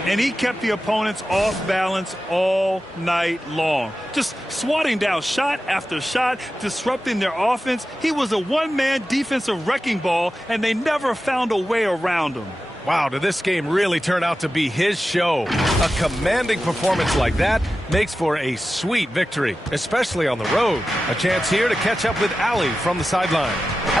And he kept the opponents off balance all night long. Just swatting down shot after shot, disrupting their offense. He was a one-man defensive wrecking ball, and they never found a way around him. Wow, did this game really turn out to be his show? A commanding performance like that makes for a sweet victory, especially on the road. A chance here to catch up with Allie from the sideline. I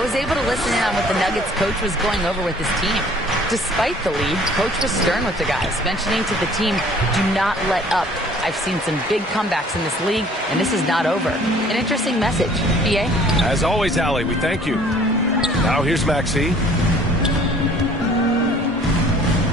was able to listen in on what the Nuggets coach was going over with his team. Despite the lead, coach was stern with the guys, mentioning to the team, do not let up. I've seen some big comebacks in this league, and this is not over. An interesting message. BA? As always, Allie, we thank you. Now here's Maxey.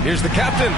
Here's the captain.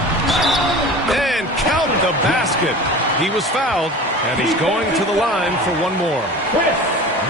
And count the basket. He was fouled, and he's going to the line for one more. Chris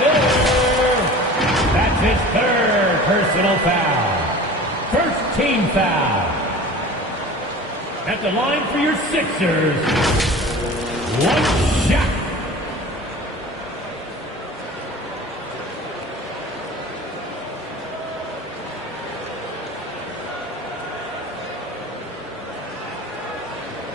Miller. That's his third personal foul. First team foul. At the line for your Sixers, one shot.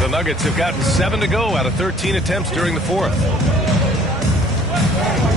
The Nuggets have gotten 7 to go out of 13 attempts during the fourth.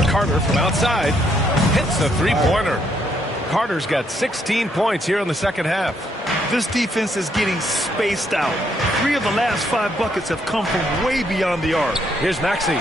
Carter from outside hits the three-pointer. Carter's got 16 points here in the second half. This defense is getting spaced out. 3 of the last 5 buckets have come from way beyond the arc. Here's Maxey.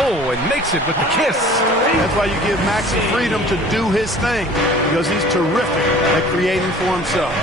Oh, and makes it with the kiss. That's why you give Maxey freedom to do his thing, because he's terrific at creating for himself.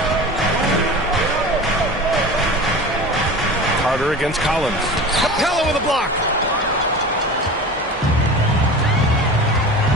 Carter against Collins. Capella with a block.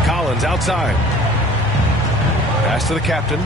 Collins outside. Pass to the captain.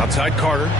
Outside Carter.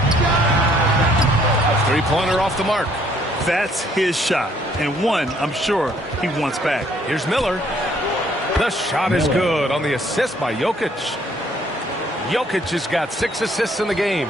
Three-pointer off the mark. That's his shot, and one I'm sure he wants back. Here's Miller. The shot is good on the assist by Jokic. Jokic has got 6 assists in the game.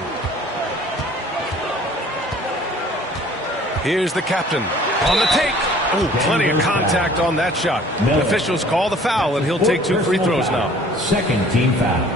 Here's the captain on the take. Oh, plenty of contact on that shot. The officials call the foul, and he'll take 2 free throws now. Second team foul.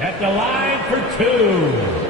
At the line for 2.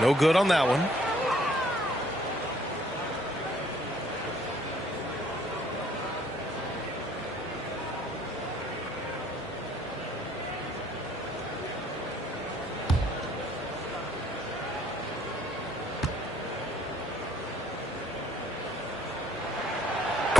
No good on that one.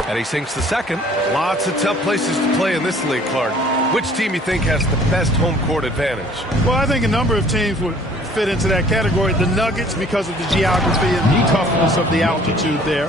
And he sinks the second. Lots of tough places to play in this league, Clark. Which team you think has the best home court advantage? Well, I think a number of teams would fit into that category. The Nuggets, because of the geography and the toughness of the altitude there.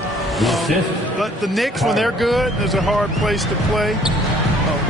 But the Knicks, when they're good, is a hard place to play.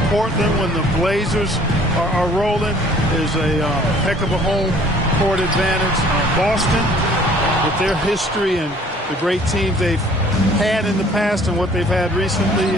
Portland, when the Blazers are rolling, is a heck of a home court advantage. Boston, with their history and the great teams they've had in the past and what they've had recently,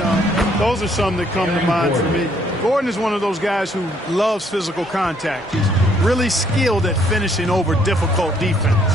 those are some that come to mind for me. Gordon is one of those guys who loves physical contact. He's really skilled at finishing over difficult defense.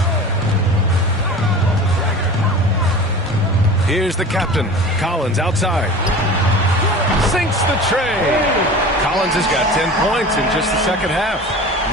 Here's the captain. Collins outside. Sinks the tray. Collins has got 10 points in just the second half.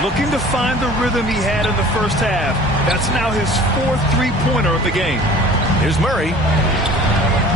Looking to find the rhythm he had in the first half. That's now his 4th three-pointer of the game. Here's Murray.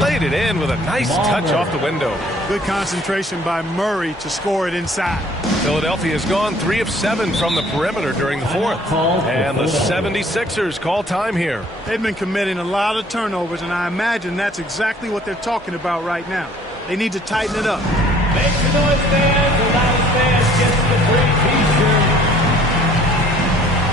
Laid it in with a nice touch off the window. Good concentration by Murray to score it inside. Philadelphia has gone 3 of 7 from the perimeter during the 4th. And the 76ers call time here. They've been committing a lot of turnovers, and I imagine that's exactly what they're talking about right now. They need to tighten it up. Make some noise, fans. The loudest fans gets the free T-shirt.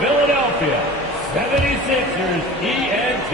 Philadelphia 76ers ENT.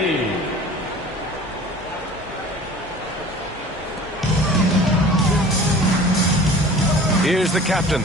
Here's the captain.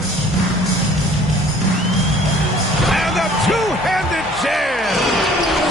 And a two-handed jam.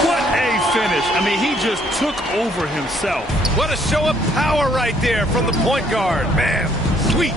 What a finish. I mean, he just took over himself. What a show of power right there from the point guard. Man, sweet.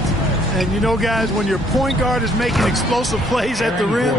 And you know, guys, when your point guard is making explosive plays at the rim,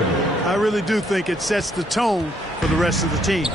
I really do think it sets the tone for the rest of the team.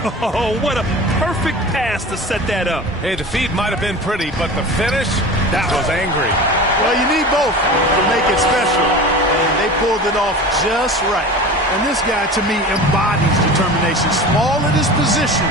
Oh, what a perfect pass to set that up. Hey, the feed might have been pretty, but the finish, that was angry. Well, you need both to make it special, and they pulled it off just right. And this guy, to me, embodies determination. Small in his position,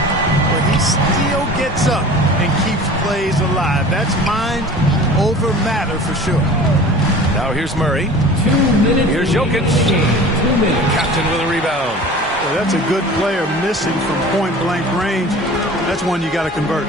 but he still gets up and keeps plays alive. That's mind over matter for sure. Now here's Murray. 2 minutes. Here's Jokic. 2 minutes. Captain with a rebound. Well, that's a good player missing from point-blank range. That's one you got to convert.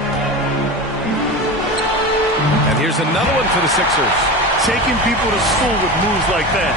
And here's another one for the Sixers. Taking people to school with moves like that.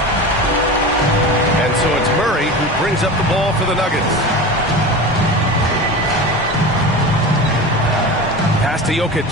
And so it's Murray who brings up the ball for the Nuggets. Pass to Jokic.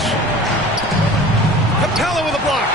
Capella with a block.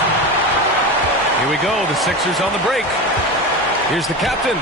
Here we go. The Sixers on the break. Here's the captain.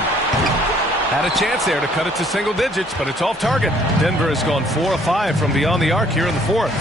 Had a chance there to cut it to single digits, but it's off target. Denver has gone 4 of 5 from beyond the arc here in the fourth.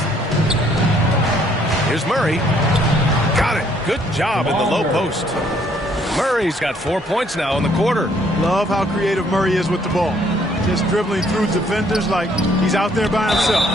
Here's Murray. Got it. Good job in the low post. Murray's got 4 points now in the quarter. Love how creative Murray is with the ball. Just dribbling through defenders like he's out there by himself.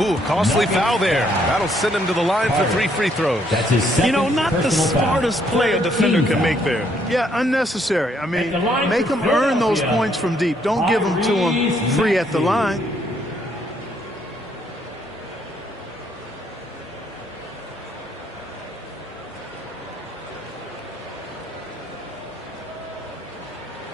Ooh, costly foul there. That'll send him to the line for 3 free throws. That's his second not the smartest play a defender can make there. Yeah, unnecessary. I mean, make him earn those points from deep. Don't give them to him free at the line.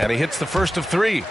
And he hits the first of 3.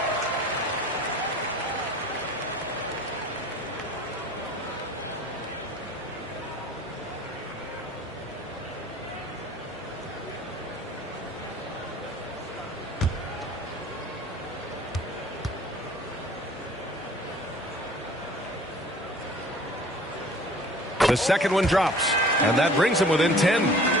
The second one drops, and that brings him within 10.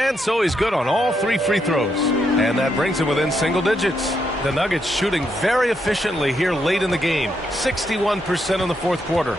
And so he's good on all 3 free throws. And that brings him within single digits. The Nuggets shooting very efficiently here late in the game. 61% in the fourth quarter.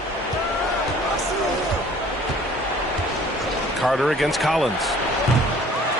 Carter against Collins.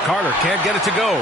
Carter can't get it to go.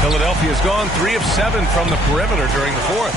Philadelphia's gone 3 of 7 from the perimeter during the fourth.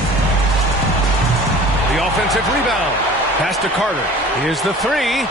The offensive rebound. Pass to Carter. Here's the 3.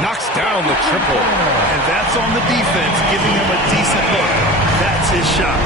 Knocks down the triple. And that's on the defense, giving him a decent look. That's his shot.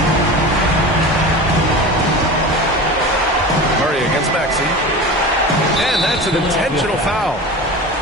Murray against Maxey. And that's an intentional foul.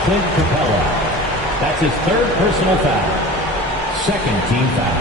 Clint Capella. That's his 3rd personal foul. 2nd team foul.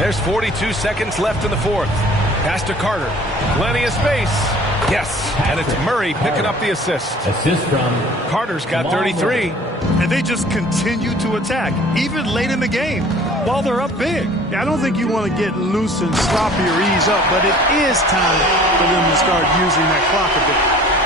There's 42 seconds left in the fourth. Pass to Carter. Plenty of space. Yes, and it's Murray picking up the assist. Assist from Carter's got 33. And they just continue to attack, even late in the game, while they're up big. Yeah, I don't think you want to get loose and sloppy or ease up, but it is time for them to start using that clock a bit.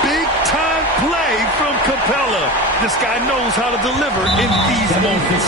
Big time play from Capella. This guy knows how to deliver in these moments.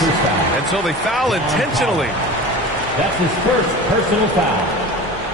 And so they foul intentionally. That's his 1st personal foul.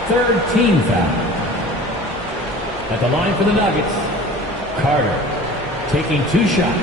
3rd team foul. At the line for the Nuggets, Carter taking 2 shots.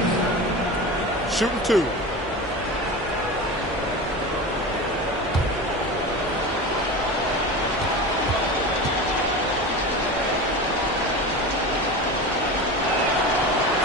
Shooting 2.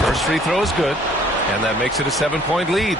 First free throw is good, and that makes it a 7-point lead.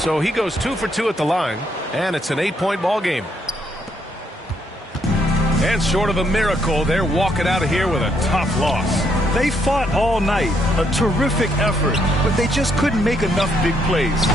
So he goes 2 for 2 at the line, and it's an 8-point ball game. And short of a miracle, they're walking out of here with a tough loss. They fought all night, a terrific effort, but they just couldn't make enough big plays.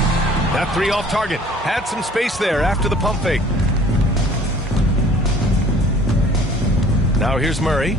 That 3 off target, had some space there after the pump fake. Now here's Murray.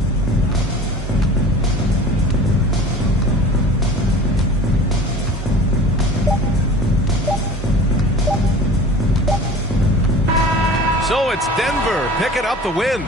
So it's Denver picking up the win.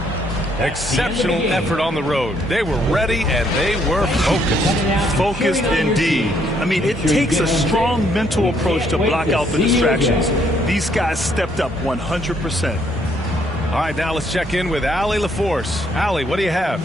Exceptional effort on the road. They were ready and they were focused. Focused indeed. I mean, it takes a strong mental approach to block out the distractions. These guys stepped up 100%. All right, now let's check in with Allie LaForce. Allie, what do you have?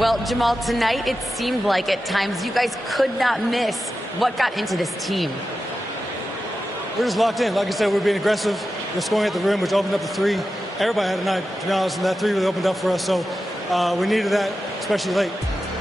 Well, Jamal, tonight it seemed like at times you guys could not miss. What got into this team? We're just locked in. Like I said, we're being aggressive. We're scoring at the rim, which opened up the three. Everybody had a night, to be honest, and that three really opened up for us. So we needed that, especially late.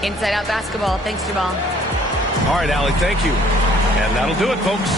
Inside Out Basketball. Thanks, Jamal. All right, Allie, thank you. And that'll do it, folks.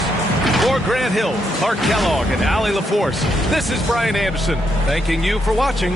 For Grant Hill, Clark Kellogg, and Allie LaForce, this is Brian Anderson thanking you for watching.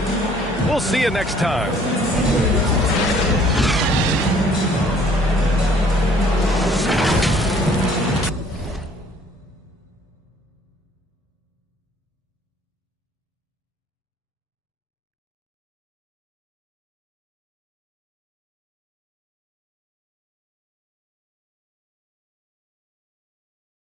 We'll see you next time.